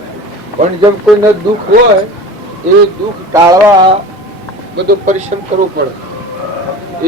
પણ જેમ કોઈને દુઃખ હોય એ દુઃખ ટાળવા બધો પરિશ્રમ કરવો પડે.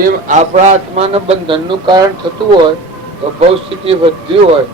એમ આપણા આત્માના બંધનનું કારણ થતું હોય તો ભવ સ્થિતિ વધતી હોય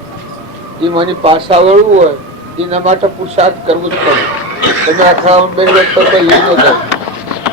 એમાંની પાછા વળવું હોય એના માટે પુરુષાર્થ કરવો જ પડે. તમે અખાડામાં બેસલો તો એ ન થાય,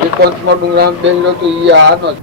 એકાંતમાં ડુંગરામાં બેસલો તો એ આ ન થાય.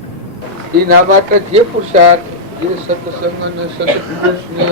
એના માટે જે પુરુષાર્થ જે સત્સંગ અને સત્પુરુષને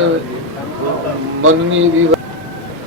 મનની એવી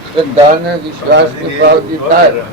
શ્રદ્ધા ને વિશ્વાસ ની ભાવથી થાય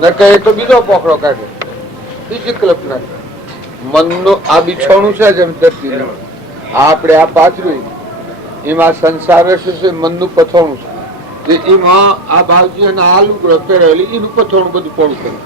ન કહે તો બીજો પોખડો કાઢે, બીજી કલ્પના. મનનું આ બિછોણું છે જેમ ધરતી આપણે આ પાથર્યું એમાં સંસાર શું છે, મનનું પથોણું છે. એમાં આ ભાવજી અને આ લુગડો પહેરેલી એનું પથોણું બધું પોળું કરે.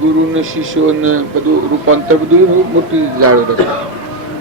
ગુરુ ને શિષ્યો ને બધું રૂપાંતર બધું મોટી જાળો રહે.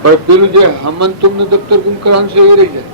પણ પેલું જે હમંતુમ નું દફતર ગુમ કરવાનું છે એ રહી જાય.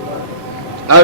આ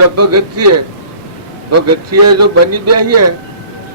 ભગતસિંહ જો બની બેસીએ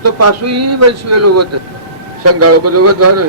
તો પાછું એ વૈશ્વેલું વધે, સંગાળો બધો વધવાનો.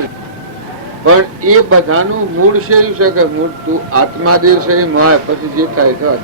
પણ એ બધાનું મૂળ છે એવું છે કે મૂળ તું આત્માદેવ છે એ માય પછી જે થાય થાય.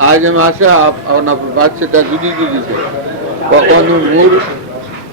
આ જેમ આશા વાત છે ત્યાં જુદી જુદી છે. ભગવાનનું મૂળ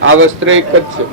આ વસ્ત્ર એક જ છે,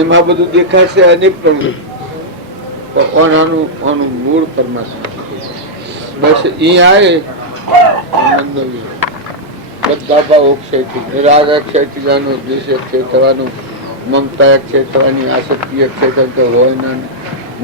એમાં બધું દેખાશે અનેક પ્રવૃત્તિ. આનું મૂળ પરમાત્મા. બસ ઈ આવે બધા ભાવ અક્ષયથી, રાગ અક્ષયથી જવાનું, દ્વેષ અક્ષય થવાનું, મમતા અક્ષય થવાની, આસક્તિ અક્ષય થતો હોય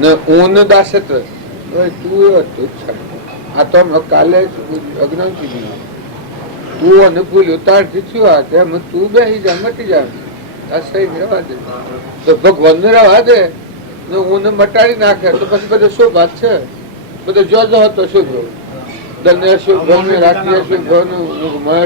ને ઊન દાસત હોય. તું એવો આ તો કાલે અજ્ઞાન કીધું તું અને ભૂલ્યો તારથી થયું. તેમ તું બેસી જા, મટી જા, આ સહી રહેવા દે તો ભગવાન ને રહેવા દે. ઊન મટાડી નાખે તો પછી બધો શું વાત છે? બધો જો હતો શુભ દલને શુભ રાખીએ શુભ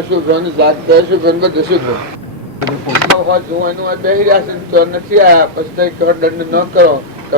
શુભ જાત શુભ બધું શુભ. બેસી રહ્યા છે તો નથી આયા પછી દંડ ન કરો,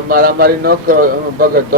મારા મારી ન કરો ભગત તો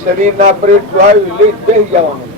શરીર ના પરેટલું આવ્યું લઈ બેસી જવાનું.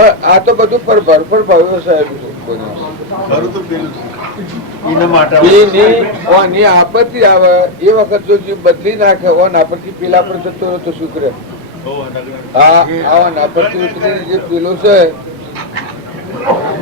પણ આ તો બધું પર ભરપર ભાવ્યો સાહેબ એની આપત્તિ આવે એ વખત જો જીવ બદલી નાખે ઓન આપત્તિ પેલા પર જતો રહ્યો તો શુક્ર હા આવા આપત્તિ ઉતરી જે પેલો છે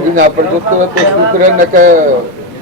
એના પર જતો હોય તો શુક્ર ને કે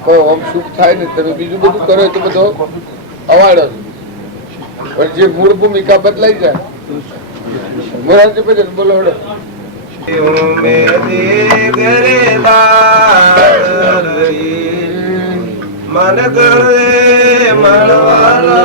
આમ સુખ થાય ને તમે બીજું બધું કરો તો બધો અવાડ પણ જે મૂળ ભૂમિકા બદલાઈ જાય મોરારજી ભજન બોલો મન કરે મળવાનો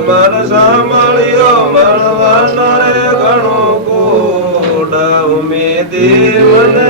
મન સાંભળ્યો મળવાનો રે ઘણો કોડ ઉમેદે મને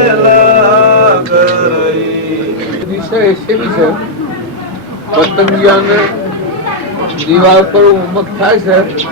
વિષય એસે બી છે પતંગિયાને દિવાલ પર ઉમક થાય છે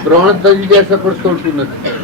પ્રાણ તજી જાય છે પણ છોડતું નથી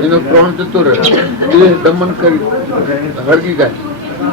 એનો પ્રાણ જતો રહે દેહ દમન કરી હળગી જાય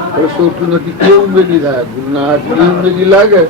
પણ છોડતું નથી તે ઉમેદી થાય ગુરુના હાથ ઉમેદી લાગે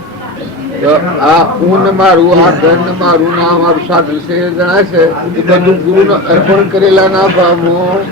તો આ હું ને મારું આ ઘર ને મારું ને આ મારું સાધન છે એ જણાય છે એ બધું ગુરુને અર્પણ કરેલા ના ભાવમાં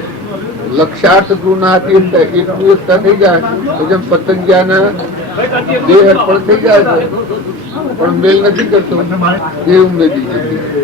લક્ષાર્થ ગુરુના હાથ એટલું એકતા થઈ જાય તો જેમ પતંગિયાને દેહ અર્પણ થઈ જાય છે પણ મેલ નથી કરતો એ ઉમેદી જતી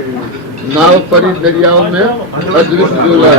नाव परी दरियाओं में अदृश्य झूला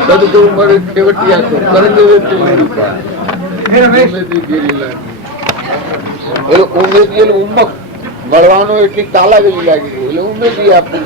सदगुरु मरे खेवटिया को कर देवे तेरी पार उमेदी गिरी लागी એટલે ઉમેદી એટલે ઉમક મળવાનો એટલી તાલા જેવી લાગી એટલે ઉમેદી આપું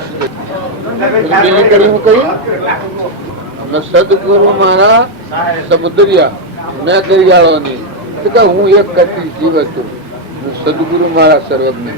બીજી કરી હું કહ્યું સદગુરુ મારા સમુદ્રિયા મેં દરિયાળો નહીં તો કે હું એક કરતી જીવ હતો સદગુરુ મારા સર્વજ્ઞ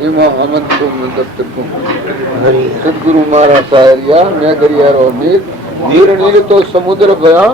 એમાં હમંત દફતર સદગુરુ મારા સાહરિયા મેં દરિયાળો નીર નીર નીર તો સમુદ્ર ભયા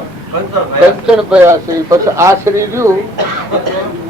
કંચન ભયા છે પછી આ શરીર રહ્યું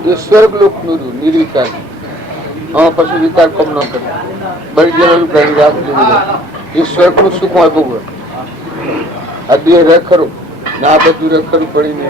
એ સ્વર્ગ લોક નું રહ્યું નિર્વિકાર હા પછી વિકાર કમ ન કરે બળી ગયેલું કઈ રાખવું એ સ્વર્ગ નું સુખ હોય ભોગવે આ દેહ રે ખરું ને આ બધું રે ખરું પડીને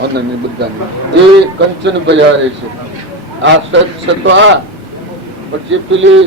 અનન્ય બધાને એ કંચન ભયા રહે છે આ સત્વ આ પછી પેલી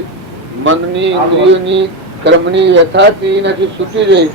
મનની ઇન્દ્રિયોની કર્મની વ્યથાથી એનાથી છૂટી જાય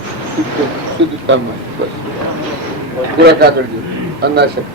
શુદ્ધતામાં પૂરા કાગળ જેવું અનાશક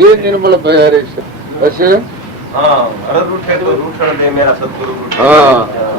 એ નિર્મળ ભયા રહે છે પછી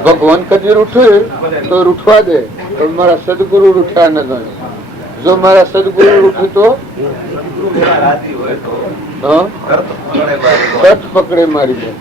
ભગવાન કદી રૂઠે તો રૂઠવા દે તો મારા સદગુરુ રૂઠ્યા ન ગણે જો મારા સદગુરુ રૂઠે તો પકડે મારી દે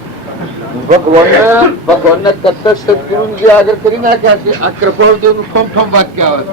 ભગવાન ના કત્તર સદગુરુ જે આગળ કરી નાખ્યા છે આ કૃપાળદેવ નું ઠોમ ઠોમ વાક્ય આવે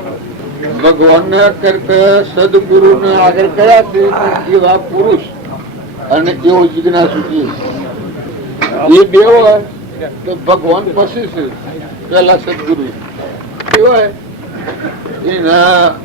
છે ભગવાન ના કરતા સદગુરુ ને આગળ કર્યા છે એવા પુરુષ અને એવો જિજ્ઞાસુ એ બે હોય તો ભગવાન પછી છે પેલા સદગુરુ એ હોય એના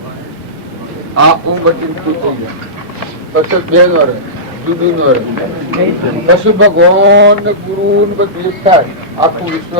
આ ઉંમર થઈ જાય પછી બે નો રહે જુદું નો રહે પછી ભગવાન ને ગુરુ ને બધું થાય આખું વિશ્વ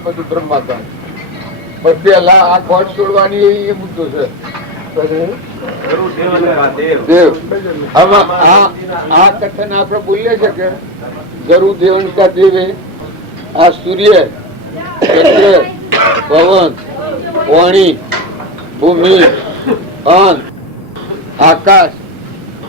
બધું બ્રહ્માકાર પણ પેલા આ ગોળ છોડવાની એ મુદ્દો છે દેવ આમાં આ કથન આપણે બોલીએ છે કે ગરુ દેવન કા દેવે આ સૂર્ય ચંદ્ર પવન પાણી ભૂમિ અન્ન આકાશ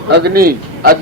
અગ્નિ આ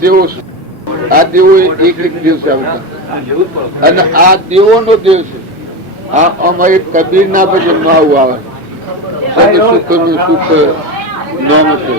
દેવો એક એક દિવસે આવતા અને આ દેવો નો દેવ છે આ અમારે કબીર ના ભજન આવું આવે સુખ નું સુખ નામ છે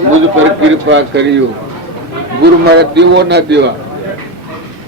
મુજ પર કૃપા કર્યો ગુરુ મારા દેવો ના દેવા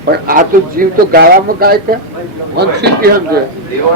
પણ આ તો જીવ તો ગાળામાં કાય કે મનસી કેમ છે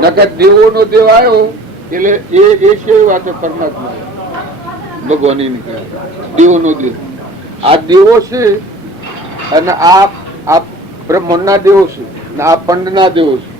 નકર દેવો નો દેવ આવ્યો એટલે એ છે વાત પરમાત્મા ભગવાન નીકળે દેવો નો દેવ આ દેવો છે અને આ બ્રહ્માંડ ના દેવો છે આ પંડ ના દેવો છે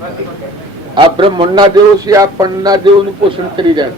આ બ્રહ્માંડ ના દેવો છે આ પંડ ના દેવો નું પોષણ કરી રહ્યા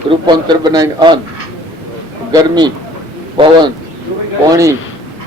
છે રૂપાંતર બનાવીને અન્ન ગરમી પવન પાણી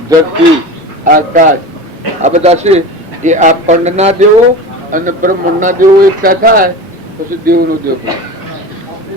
ધરતી આકાશ આ બધા છે એ આ પંડ ના દેવો અને બ્રહ્માંડ ના દેવો એકઠા થાય પછી દેવ નો દેવ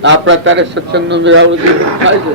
આપણા તારે સત્સંગ નો મેળાવડો થાય છે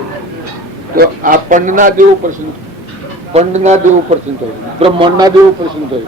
તો આ પંડ ના દેવો પ્રસન્ન થયું બ્રહ્માંડ ના દેવો પ્રસન્ન થયું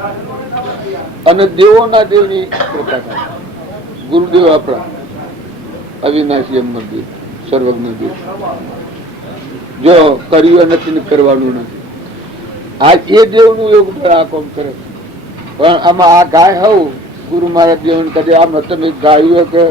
અને દેવો ના દેવ ની કૃપા થાય ગુરુદેવ આપણા અવિનાશી અમર દેવ, સર્વજ્ઞ દેવ. જો કર્યું નથી ને કરવાનું નથી. આ એ દેવનું યોગ આ કામ કરે. પણ આમાં આ ગાય હોવ ગુરુ મહારાજ દેવ કદે આમ તમે ગાયું કે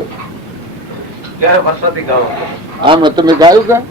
આમ તમે ગાયું કા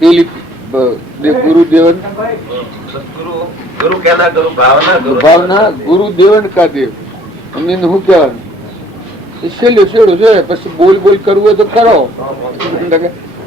પેલી ગુરુદેવન ભાવના ગુરુદેવન કા દેવ અમને શું કહેવાનું છેલ્લું છેડું છે. પછી બોલ બોલ કરવું હોય તો કરો.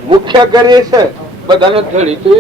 મુખ્ય કરે છે બધાને ધણી તો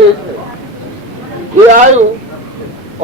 એ આવ્યું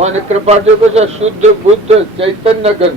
અને કૃપાજો પછી શુદ્ધ બુદ્ધ ચૈતન્ય ગણ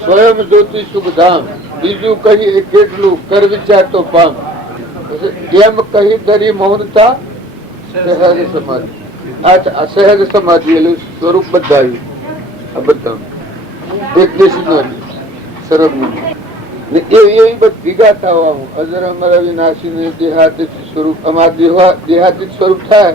સ્વયં જ્યોતિ સુખધામ બીજું કહી કેટલું કર વિચાર તો પામ એમ કહી ધરી મૌનતા સહજ સમાધિ. આ સહજ સમાધિ એટલે સ્વરૂપ બધાયું આ બધા એક દેશી સરળ એવી બધી ગાથા આવું અજર અમર અવિનાશી ને દેહાતીત સ્વરૂપ અમારા દેહાતીત સ્વરૂપ થાય.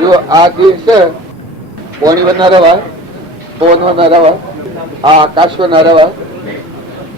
જો આ દેહ છે પાણી વનારા હોય, પવન વનારા હોય, આ આકાશ વનારા હોય,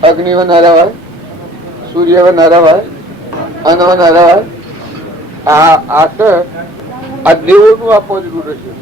અગ્નિ વનારા હોય, સૂર્ય વનારા હોય, અન્ન વનારા હોય. આ દેવોનું આ પોજરું રહેશે.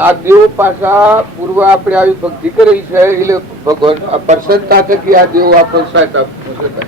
આ દેવો પાછા પૂર્વ આપણે આવી ભક્તિ કરેલી છે એટલે ભગવાન પ્રસન્નતા થકી આ દેવો આપણને સાથ આપશે.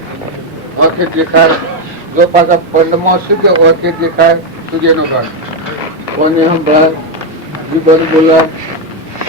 આંખે દેખાય જો પાછા પંડમાં શું કે આંખે દેખાય સૂર્યનો ભાગ કોને સંભાળ જીવન બોલા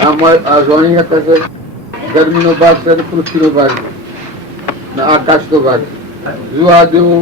આમાં આ રોણી હતા છે ગરમીનો ભાગ છે પૃથ્વીનો ભાગ ને આકાશનો ભાગ. જો આ દેવો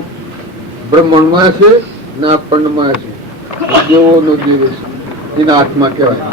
બ્રહ્માંડમાં છે ને આ પંડમાં છે. દેવોનો દેવ છે એના આત્મા કહેવાય.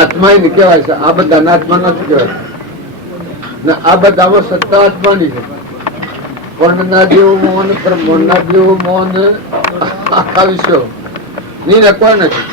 આત્મા એને કહેવાય છે. આ બધાના આત્મા નથી કહેવાય ને આ બધામાં સત્તા આત્માની છે. પંડના દેવો મોન, બ્રહ્માંડના દેવો મોન, આખા વિશ્વ નહીં કોઈ નથી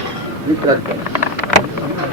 વિચાર કરે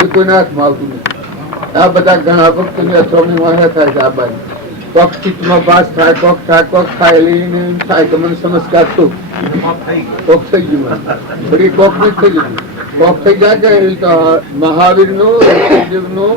એ કોઈના હાથમાં આવતું નથી. આ બધા ઘણા ભક્તોની અથોની વાહે થાય છે. આ બાજુ કોક ચિત્તમાં પાસ થાય, કોક થાય, કોક થાય એટલે થાય કે મને સમસ્કાર શું કોક થઈ ગયું મને કોક નહીં થઈ ગયું. કોક થઈ જાય કે તો મહાવીર નું, ઋષિદેવ નું,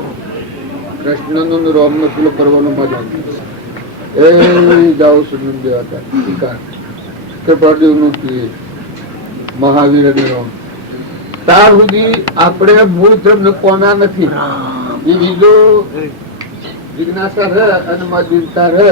કૃષ્ણ નું, રોમ નો પેલો કરવાનો મજા એ જાઓ સુનંદ હતા કૃપાદેવ નું મહાવીર અને રોમ ત્યાર સુધી આપણે મૂળ ધર્મ ને કોના નથી. એ બીજો જિજ્ઞાસા રહે અને મજબૂરતા રહે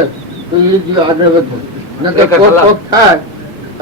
તો એ જીવ આગળ વધે. નકર કોક કોક થાય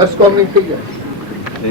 અસ્કોમિંગ થઈ જાય.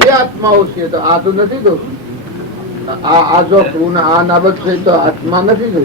એ આત્માઓ છે તો આ તો નથી તો આ જો આ નાબદ છે તો આત્મા નથી તો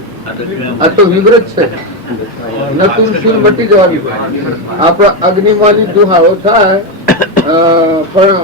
આ તો વિવૃત છે. નતું શીલ મટી જવાનું. આપણા અગ્નિમાની દુહાળો થાય પણ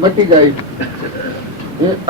મટી જાય.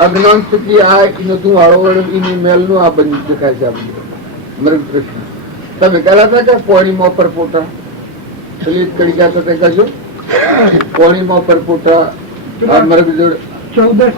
અજ્ઞાન સ્થિતિ આ એનો ધુવાળો એની મેલ નું આ બની દેખાય છે. મૃગ કૃષ્ણ તમે કહેલા હતા કે પોણીમાં પરપોટા પેલી કરી ગયા તે કહેશો પોણીમાં પરપોટા મૃગ જોડે 14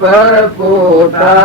પરપોટા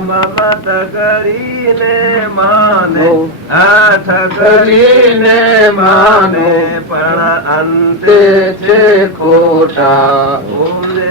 મમત કરીને માને હાથ કરીને માને પણ અંતે છે ખોટા.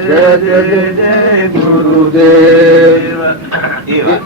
જય જય જય ગુરુદેવ.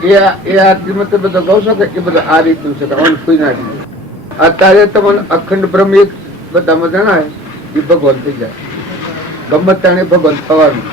એ આરતી માં તમે કહો છો કે બધા આ રીતનું છે કોઈ ના. અત્યારે તમને અખંડ બ્રહ્મ એક બધામાં જણાય એ ભગવાન થઈ જાય. ગમે તેને ભગવાન થવાનું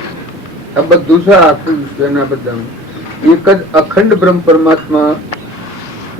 આ બધું છે આખું વિશ્વના બધામાં એક જ અખંડ બ્રહ્મ પરમાત્મા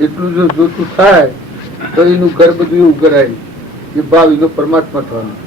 એટલું જો જોતું થાય તો એનું ઘર બધું એવું કરાય એ ભાવ એનો પરમાત્મા થવાનું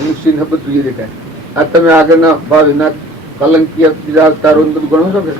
એનું ચિહ્ન બધું એ દેખાય. આ તમે આગળના ભાવ એના કલંકી બીજા અવતારો બધું ગણો છો કે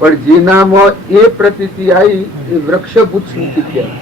પણ જેનામાં એ પ્રતીતિ આવી એ વૃક્ષભૂત સ્થિતિ કહેવાય.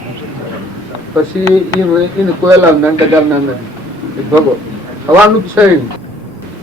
પછી એને કોઈ લાવના ડગાવના નથી. ભગો થવાનું જ છે.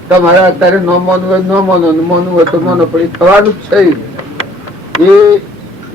તમારે અત્યારે ન માનવું હોય ન માનો, માનવું હોય તો માનો, પણ એ થવાનું જ છે.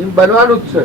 એ બનવાનું જ છે.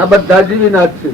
આ બધા જીવીના જ છે.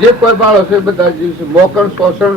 જે કોઈ બાળો છે બધા જીવ છે. મોકણ, શોષણ,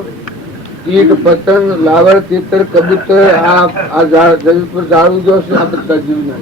કીટ, પતંગ, લાવડ, તીતર, કબૂતર, આ ઝાડવું જોશે આ બધા જીવના.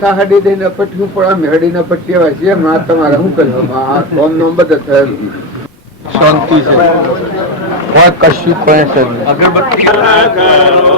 સાહડી દઈને પટ્યું પણ આ મેહડીના પટ્ટી હોય છે. એમ તમારે શું કર્યું ઓમ બધા થયેલું શાંતિ છે. કોઈ કશું કોઈ છે અગરબત્તી કરો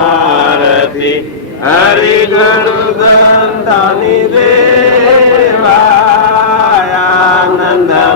આરતી હરિ ગુરુ ગંધાની દેવાનંદ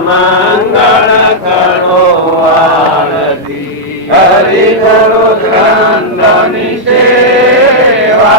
મંગળ કરો આરતી હરિ ગુરુ ગંધાની સેવા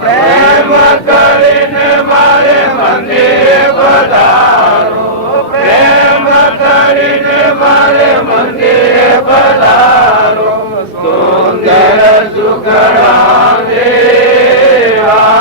પ્રેમ કરીને મારે મંદિર પધારો પ્રેમ કરીને મારે મંદિર પધારો સુંદર સુખડા દેવા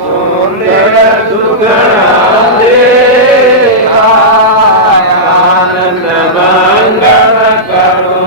સુંદર સુખડા દેવા આનંદ મંગળ કરો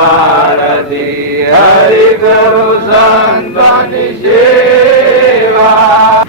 આરતી હરિ ગુરુ સંતોની સેવા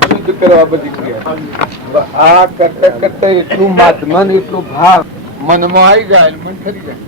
શુદ્ધ કરવા બધી ક્રિયા આ કરતા કરતા એટલું મન એટલું ભાવ મનમાં આવી જાય મન ઠરી જાય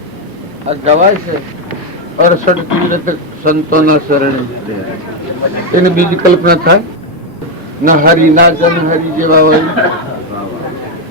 આ દવાય છે 68 તીર્થ સંતોના શરણે એને બીજી કલ્પના થાય ના હરિ ના જન હરિ જેવા હોય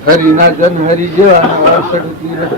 હરિ ના જન હરિ જેવા 68 તીર્થ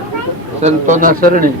સંતોના શરણે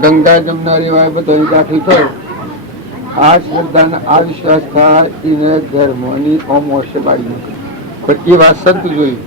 ગંગા જમના રેવાય બધાની દાખલ થયો આ શ્રદ્ધા આ વિશ્વાસ થાય એને ધર્મની ઓમોશે બાળી પણ એ વાત સંત જોઈ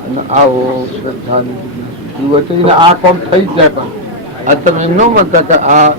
અને આવો શ્રદ્ધાની આ કામ થઈ જ જાય પણ આ તમે એમ ન માનતા કે આ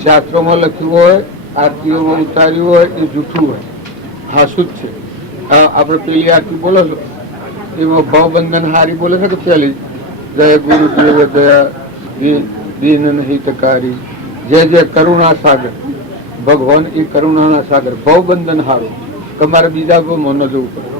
શાસ્ત્રોમાં લખ્યું હોય આરતીઓમાં ઉતાર્યું હોય એ જૂઠું હોય હા શું જ છે આપણે પેલી આરતી બોલો છો એમાં ભાવબંધન હારી બોલે છે કે પેલી જય ગુરુદેવ દયા દીન હિતકારી જય જય કરુણા સાગર ભગવાન એ કરુણાના સાગર ભાવબંધન હારું તમારે બીજા કોઈ ન જવું પડે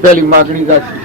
પેલી માગણી રાશી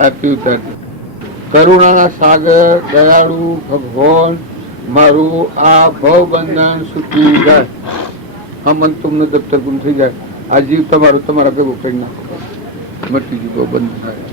આરતી ઉતારતી કરુણાના સાગર દયાળુ ભગવાન મારું આ ભવબંધન સુખી જાય આ મન તુમનું દફતર ગુમ થઈ જાય આ જીવ તમારું તમારા ભેગું કરી નાખો મટી જીવો બંધ થાય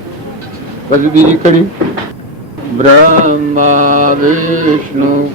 પછી બીજી કડી બ્રહ્મા વિષ્ણુ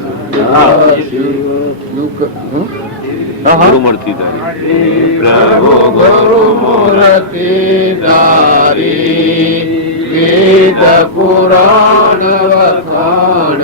પ્રભુ ગુરુ મૂર્તિ ધારી વેદ પુરાણ વખાણ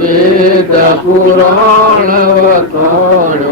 વેદ પુરાણ વખાણ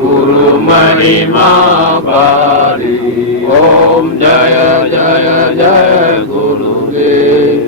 ગુરુ મહિમા પારી ઓમ જય જય જય ગુરુદેવ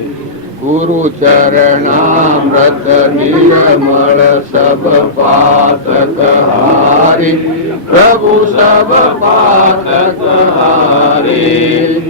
ગુરુ ચરણામૃત નિર્મળ સબ પાતક હારી પ્રભુ સબ પાતક હારી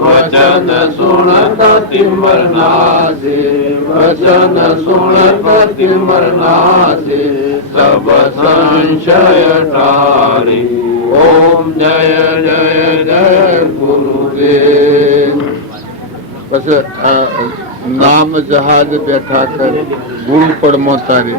વચન સુણત તિમર નાસે વચન સુણત તિમર નાસે સબ સંશય ટારી ઓમ જય જય જય ગુરુદેવ પછી નામ જહાજ બેઠા કર ગુરુ પડમો તારે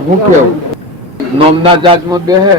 હું કેવું નામના જહાજમાં બેહે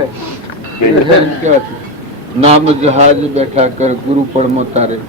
નામ જહાજ બેઠા કર ગુરુ પડમો તારે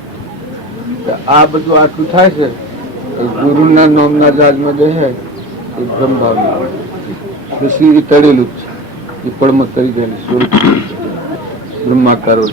આ બધું આટલું થાય છે ગુરુના નામના જહાજમાં બેહે એ બ્રહ્મભાવ પછી એ તળેલું જ છે એ પડમો તરી ગયેલું સ્વરૂપ બ્રહ્માકારો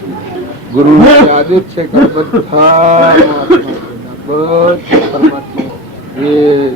ગુરુ આદેશ છે કે બધા પરમાત્મા એ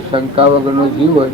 શંકા વગરનો જીવ હોય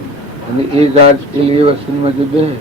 અને એ જાત એ વસનમાં જે બે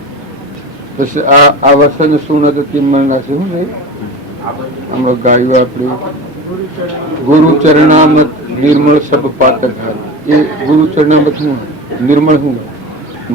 પછી આ વસન શું નથી તિમરના છે શું છે આમાં ગાયું આપણે ગુરુ ચરણામત નિર્મળ સબ પાતક એ ગુરુ ચરણામત શું નિર્મળ શું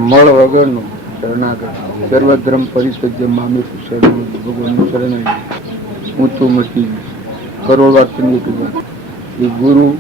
મળ વગરનું શરણાગત સર્વધર્મ પરિત્યજ્ય મામે શરણ ભગવાનનું શરણ ઊંચું મટી કરોડ વાત એ ગુરુ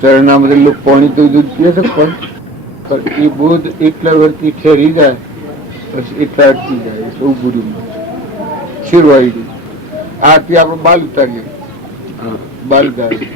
ચરણામાં લોકો પાણી તો દૂધ પીએ છે પણ એ બોધ એટલા વર્ષથી ઠેરી જાય પછી એટલા અટકી જાય એવું ગુરુ શિરવાઈ ગઈ આથી આપણે બાલ ઉતારીએ બાલ ઉતારીએ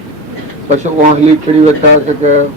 પછી ઓહલી કરી બતાવે છે કે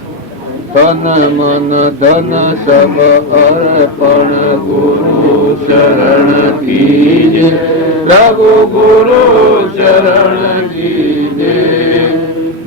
તન મન ધન સબ અર્પણ ગુરુ શરણ કીજે પ્રભુ ગુરુ શરણ કીજે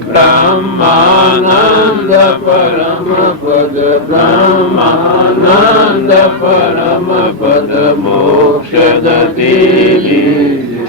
બ્રહ્માનંદ પરમ પદ બ્રહ્માનંદ પરમ પદ મોક્ષ ગતિ લીજે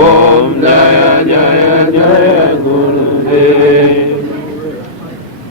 ઓમ જય જય જય ગુરુદેવ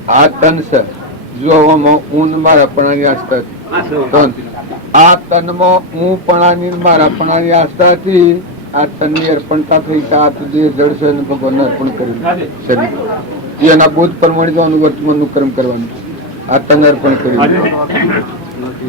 આ તન છે જો ઊન મારા પણ આસ્થા આ તનમાં હું પણાની મારા પણાની આસ્થા હતી. આ તનની અર્પણતા થઈ કે આ દેહ જડશે અને ભગવાનને અર્પણ કર્યું શરીર. એના બોધ પ્રમાણે જવાનું, વર્તમાનનું કર્મ કરવાનું. આ તન અર્પણ કર્યું,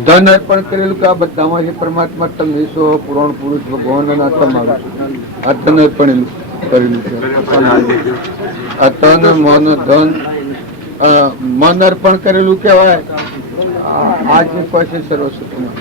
ધન અર્પણ કરેલું કે આ બધામાં જે પરમાત્મા તમે છો, પુરાણ પુરુષ ભગવાન અને આ તમારું આ તન અર્પણ કરેલું છે. આ તન મન ધન મન અર્પણ કરેલું કહેવાય. આ જે પાસે સર્વસ્વમાં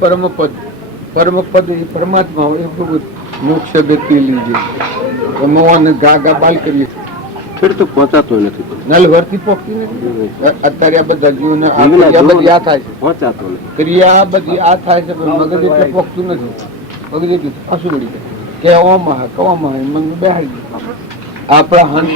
પરમપદ, પરમપદ એ પરમાત્મા હોય. મોક્ષ ગતિ લીજે મોહન ગા ગા બાલ કરીએ फिर तो पहुंचातो નથી, નલ વર્તી પોકતી નથી. અત્યારે આ બધા જીવને આ બધી આ થાય છે, પહોંચાતો નથી. ક્રિયા બધી આ થાય છે, પણ મગજ એટલે પોકતું નથી. મગજ એટલું આસુ પડી જાય કે ઓમાં કવામાં મન બેહાડી આપણા હંસ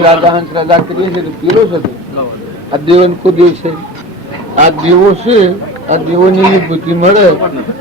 રાજા કરીએ છીએ તો પીરો છે. આ દેવન કુદે છે, આ દેવો છે, આ દેવોની બુદ્ધિ મળે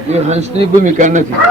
એ હંસની ભૂમિકા નથી.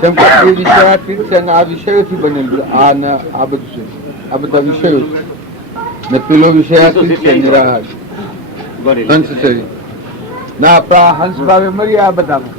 કેમ કે એ વિષયાતીત છે અને આ વિષયોથી બનેલું. આ ને આ બધું છે, આ બધા વિષયો ને પેલો વિષયાતીત છે, નિરાહાર હંસ છે. ના આપણા હંસ ભાવે મરી આ બધામાં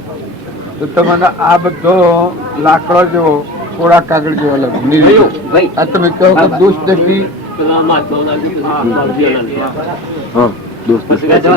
તો તમને આ બધો લાકડો જેવો થોડા કાગળ જેવો લાગે. આ તમે કહો કે દોષ દ્રષ્ટિ,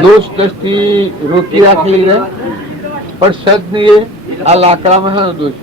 દોષ દ્રષ્ટિ રોકી રાખેલી રહે, પણ સદની આ લાકડામાં હેનો દોષ,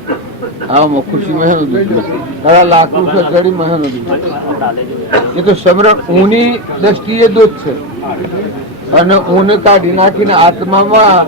આમાં ખુશીમાં હેનો દોષ, આ લાકડું છે જડીમાં હેનો દોષ. એ તો સમરણ ઊની દ્રષ્ટિએ દોષ છે, અને ઊને કાઢી નાખીને આત્મામાં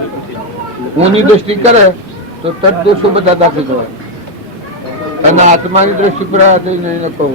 ઊની દ્રષ્ટિ કરે તો તદ દોષો બધા દાખલ થવાય. અને આત્માની દ્રષ્ટિ પર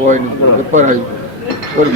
હોય નહીં પર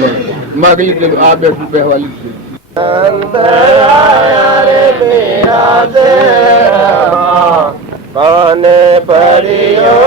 માગી લીધેલું આ બેઠું બેહવાલી છે. કોને પરિયો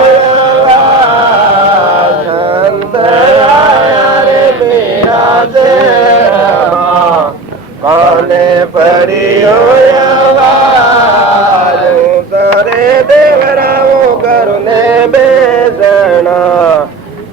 કોને પરિયો કરે દેવરાવો કરુને બેસણા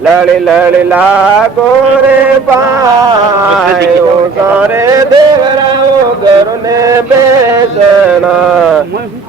લડી લડી લાગો રે પાયો કરે દેવરાવો કરુને બેસણા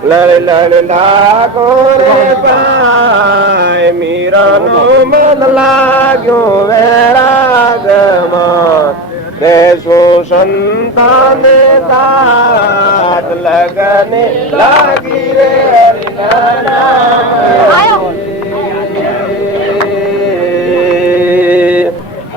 લડી લડી લાગો રે પાય મીરાનું મન લાગ્યું વૈરાગમાં દેશો સંતાને તાત લગને લાગી રે હરિના નામ.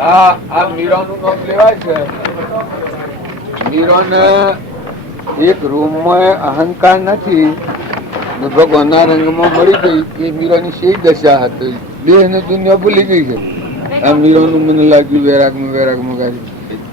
આ મીરાનું નામ લેવાય છે. મીરાને એક રૂમમાં અહંકાર નથી, ભગવાનના રંગમાં મળી ગઈ. એ મીરાની શી દશા હતી, દેહ ને દુનિયા ભૂલી ગઈ છે. આ મીરાનું મને લાગ્યું વૈરાગમાં ગાડી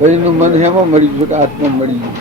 એનું મન હેમાં મળી ગયું કે આત્મા મળી ગયું.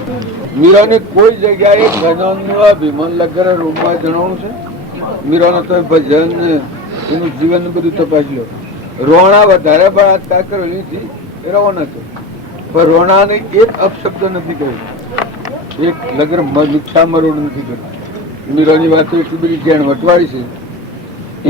મીરાને કોઈ જગ્યાએ ભજનનું અભિમાન લગર રૂમમાં જણાવવું છે. મીરાને તો ભજન એનું જીવન બધું તપાસી લો. રોણા વધારે બળાત્કાર કરેલી હતી એ રવો નતો, પણ રોણાને એક અપશબ્દ નથી કહ્યું, એક લગર નુકસાન મરોડ નથી કર્યું. મીરાની વાતો એટલી બધી જ્ઞાન વટવાડી છે.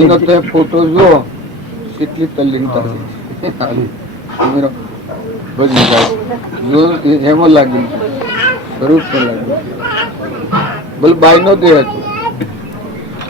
એનો તો ફોટો જુઓ, કેટલી તલ્લીનતા છે. બધી જાય એમાં લાગેલું છે, સ્વરૂપ પર લાગેલું. બોલ બાઈ નો દેહ હતો.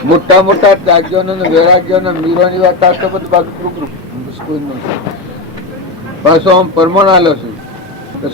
મોટા મોટા ત્યાગીઓને વૈરાગ્યોને મીરાની વાત આવતો બધું બાજુ પાછો આમ પરમાણ આલો છે.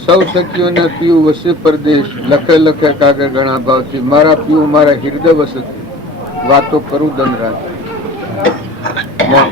સૌ સખીઓને પીવું વસે પરદેશ, લખે લખે કાગળ ઘણા ભાવથી, મારા પીવું મારા હૃદય વસતી, વાતો કરું દન રાત.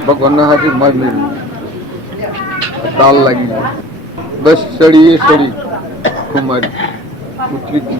ભગવાનના હાથે માર મેળવ્યું, તાલ લાગી ગયો. બસ સડી એ સડી કુમારી ઉતરી.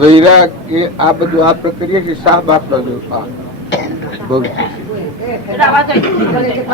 વૈરાગ એ આ બધું આ પ્રક્રિયા છે. સાપ આપડા જો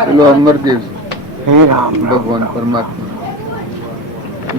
પેલો અમરદેવ ભગવાન પરમાત્મા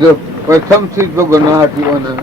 જો પ્રથમ થી ભગવાન હાથીઓના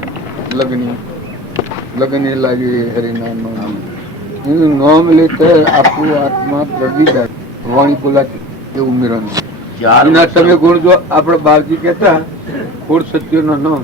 લગ્ન એ લાગે હરિનામ એનું નામ લેતે આપણું આત્મા પ્રગી જાય. વાણી બોલાતી એ ઉમેરવાનું. એના તમે ગુણ જો આપડે બાપજી કહેતા ફૂળ સત્યો નો નામ,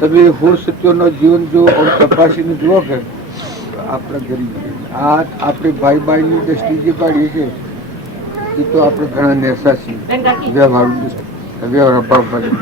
તમે ફૂળ સત્યો નો જીવન જો તપાસીને જુઓ કે આપણા ગરીબ આ આપણે ભાઈ ભાઈ ની દ્રષ્ટિ જે પાડીએ છીએ એ તો આપણે ઘણા નેસા છીએ. વ્યવહાર અભાવ પાડીએ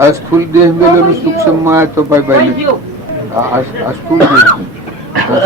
આ સ્થૂલ દેહ મેળવેલું સૂક્ષ્મ માં તો ભાઈ નથી. આ સ્થૂલ દેહ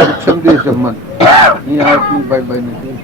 સૂક્ષ્મ દેહ સંબંધ અહીંયા આત્મી ભાઈ નથી.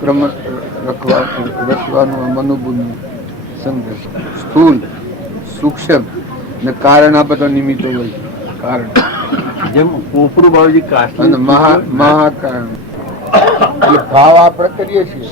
ક્રમ રચવાનું મનોબુદ્ધિ સમજે. સ્થૂલ સૂક્ષ્મ ને કારણ આ બધા નિમિત્તો હોય છે. કારણ જેમ ઉપરું બાબુજી કાસ્ટ અને મહાકારણ એટલે ભાવ આપણે કરીએ છીએ.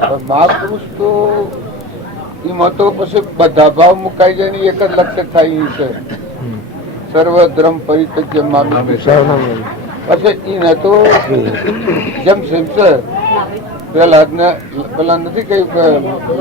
પણ મહાપુરુષ તો એમાં તો પછી બધા ભાવ મુકાઈ જાય ને એક જ લક્ષ્ય થાય છે, સર્વ ધર્મ પરિત્યજ્ય મામી. પછી એને તો જેમ છે પેલા નથી કહ્યું કે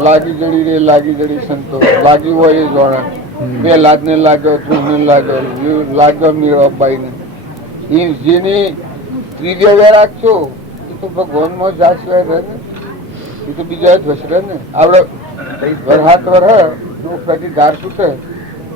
લાગી જડી રે લાગી જડી સંતો લાગી હોય એ જોણા બે લાદ ને લાગ્યો ત્રીસ ને લાગ્યો મીરાબાઈ ને જેની ત્રીજો વેરાગ છો એ તો ભગવાન માં જાસવે રહે ને, એ તો બીજા જ વસરે ને. આપડે વરહાત વરહ પ્રતિ ધાર છૂટે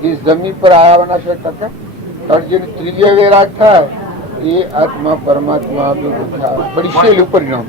એ જમીન પર આવવાના છે ટકા. પણ જેની ત્રીજો વેરાગ થાય એ આત્મા પરમાત્મા બડી શૈલી પરિણામ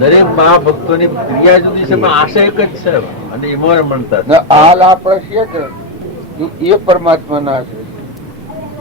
દરેક મહાભક્તોની ક્રિયા જુદી છે, પણ આશય એક જ છે અને એમાં રમણતા. હાલ આપણે છીએ કે એ પરમાત્મા ના છે.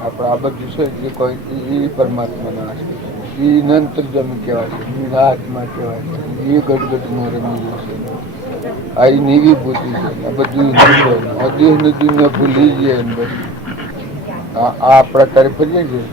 આપડે આ બધું છે જે કોઈ એ પરમાત્મા ના છે. એ નંતર જમી કહેવાય છે, આત્મા કહેવાય છે. એ ગડગડ માં રમી છે. આ નીવી બુદ્ધિ છે. આ બધું દેહ નદી ને ભૂલી જાય ને બસ આ આપણા તારે ફરીએ છીએ.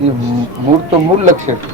એ મૂળ તો મૂળ લક્ષ્ય છે.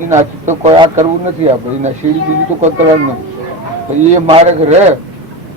એનાથી તો કોઈ આ કરવું નથી. આપણે એના સીડી બીજી તો કોઈ કરવાનું નથી. એ માર્ગ રહે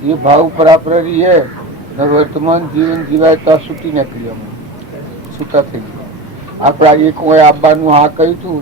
એ ભાવ ઉપર આપણે રહીએ ને વર્તમાન જીવન જીવાય તો આ છૂટી નાખી અમે છૂટા થઈ ગયા. આપણે એક કોઈ આપવાનું હા કહ્યું હતું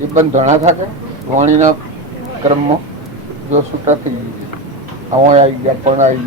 એ બંધણા থাকে વાણીના ક્રમમાં જો છૂટા થઈ ગયા હવે આવી ગયા પણ આવી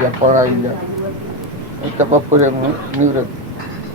ગયા બપોરે એમનું નિવૃત્ત.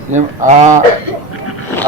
જેમ આ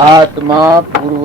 આત્મા પૂર્વ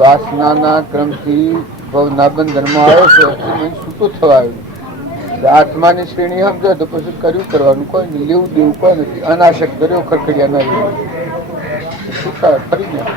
વાસનાના ક્રમથી ભવના બંધનમાં આવ્યો છે એમાં છૂટો થવા આવ્યું. આત્માની શ્રેણી સમજો તો પછી કર્યું કરવાનું કોઈ નહીં, લેવું દેવું કોઈ નથી. અનાશક કર્યો ખરખડિયા ના લેવું છૂટા ફરી ગયા.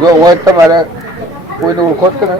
જો હોય તમારે કોઈને ઓળખો છો ને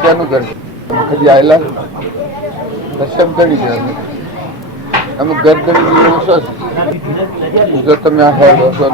ત્યાંનું ઘર કદી આવેલા દર્શન કરી ગયા અમે ગરદડી ઓછો જો તમે આ હેડો છો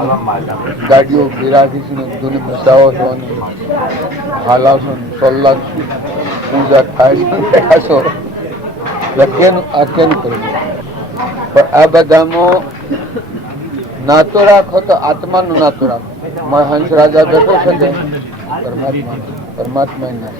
ગાડીઓ બિરાજી બધું બસાવો છો ને હાલાવશો ને સોલ્લા પૂજા થાય છો કેનું કરવું. પણ આ બધામાં નાતો રાખો તો આત્માનું નાતો રાખો. હંસ રાજા બેઠો છે કે પરમાત્મા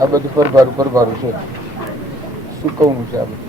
આ બધું પરભારું છે. શું કહું છે આ બધું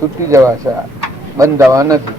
છૂટી જવા છે, બંધાવા નથી.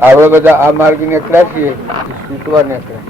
આપણે બધા આ માર્ગ નીકળ્યા છીએ છૂટવા નીકળ્યા,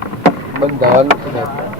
બંધાવા નથી નીકળ્યા,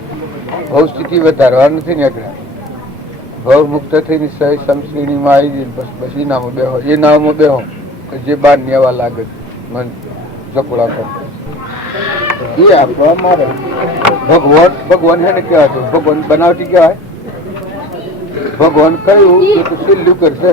ભવ સ્થિતિ વધારવા નથી નીકળ્યા. ભવ મુક્ત થઈને સમશ્રેણીમાં આવી જઈને પછી નામો બેહો એ નામમાં બેહો કે જે બાર નેવા લાગે મન ચકુડા કર એ આપવા મારે. ભગવાન એને કહેવાય ભગવાન બનાવટી કહેવાય. ભગવાન કહ્યું તો છેલ્લું કરશે.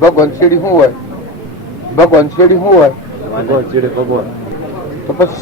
ભગવાન શેડી શું હોય? ભગવાન શેડી શું હોય? તો પછી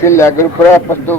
છેલ્લે આગળ પછી તો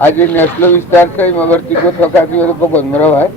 આજે નેશનલ વિસ્તાર છે એમાં વર્તી ગોઠવકાતી હોય તો ભગવાન રવાય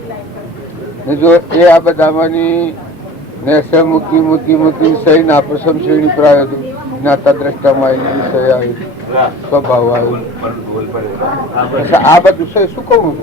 ને. જો એ આ બધામાંની નેશનલ મૂકી સહી ના પ્રસમ શ્રેણી પર આવ્યો હતું. જ્ઞાતા દ્રષ્ટામાં આવેલી સહી આવી, સ્વભાવ આવ્યો. આ બધું છે શું કહું?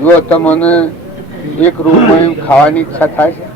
જો તમને એક રૂમમાં ખાવાની ઈચ્છા થાય છે,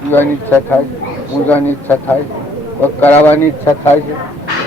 પીવાની ઈચ્છા થાય છે, પૂજાની ઈચ્છા થાય છે, કોઈ કરાવવાની ઈચ્છા થાય છે,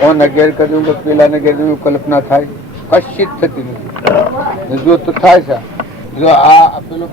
કોને ઘેર કર્યું કે પેલાને ઘેર કર્યું કલ્પના થાય છે, કશી જ થતી નથી. જો તો થાય છે. જો આ પેલું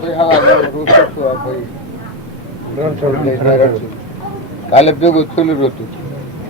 કાલે ભેગું થયેલું રોતું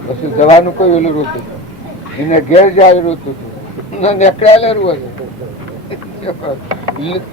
પછી જવાનું કોઈ ઓલું રોતું એને ઘેર જાય રોતું હતું નીકળ્યા રોવે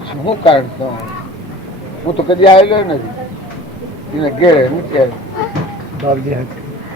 શું કારણ? હું તો કદી આવેલો નથી એને ઘેર નથી આવ્યો.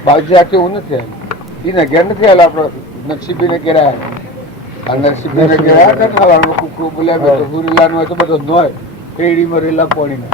બાવજી આખી હું નથી આવ્યો એને ઘેર નથી આવેલો. આપડે નરસિંહભાઈ ને ઘેર આવ્યા. નરસિંહભાઈ ને ઘેર આવ્યા કુકડું બોલ્યા તો ગુરીલાનું હોય તો બધો નોય કેડીમાં રેલા પાણી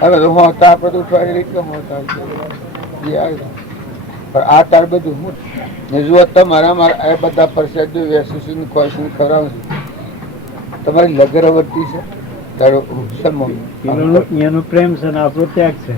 હવે તો હું હતા આપડે ઉઠવાની રીતે પણ આ તાર બધું હું ને જુઓ તમારા એ બધા પરસેદ વેસુસી ખવડાવું છું. તમારી લગર વર્તી છે તારો સમો એનો પ્રેમ છે ને આપણો ત્યાગ છે.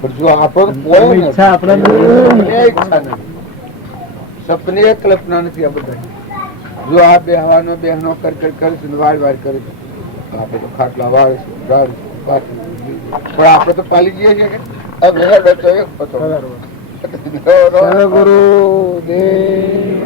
પણ જો આપણો કોઈ નથી, ઈચ્છા આપણે સપને ઈચ્છા નથી, સપને કલ્પના નથી આ બધા. જો આ બેહવાનો બહેનો કર કરે છે ને વાર વાર કરે છે, આપણે તો ખાટલા વાળ છે, ગાળ છે, પાટલું છે. પણ આપણે તો પાલી જઈએ છીએ કે આ બેહા બેઠો એક પતો. ગુરુ દેવ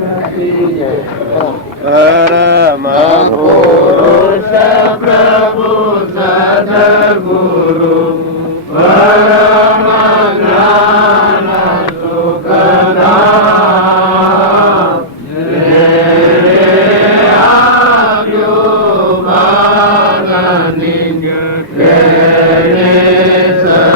પરમ પુરુષ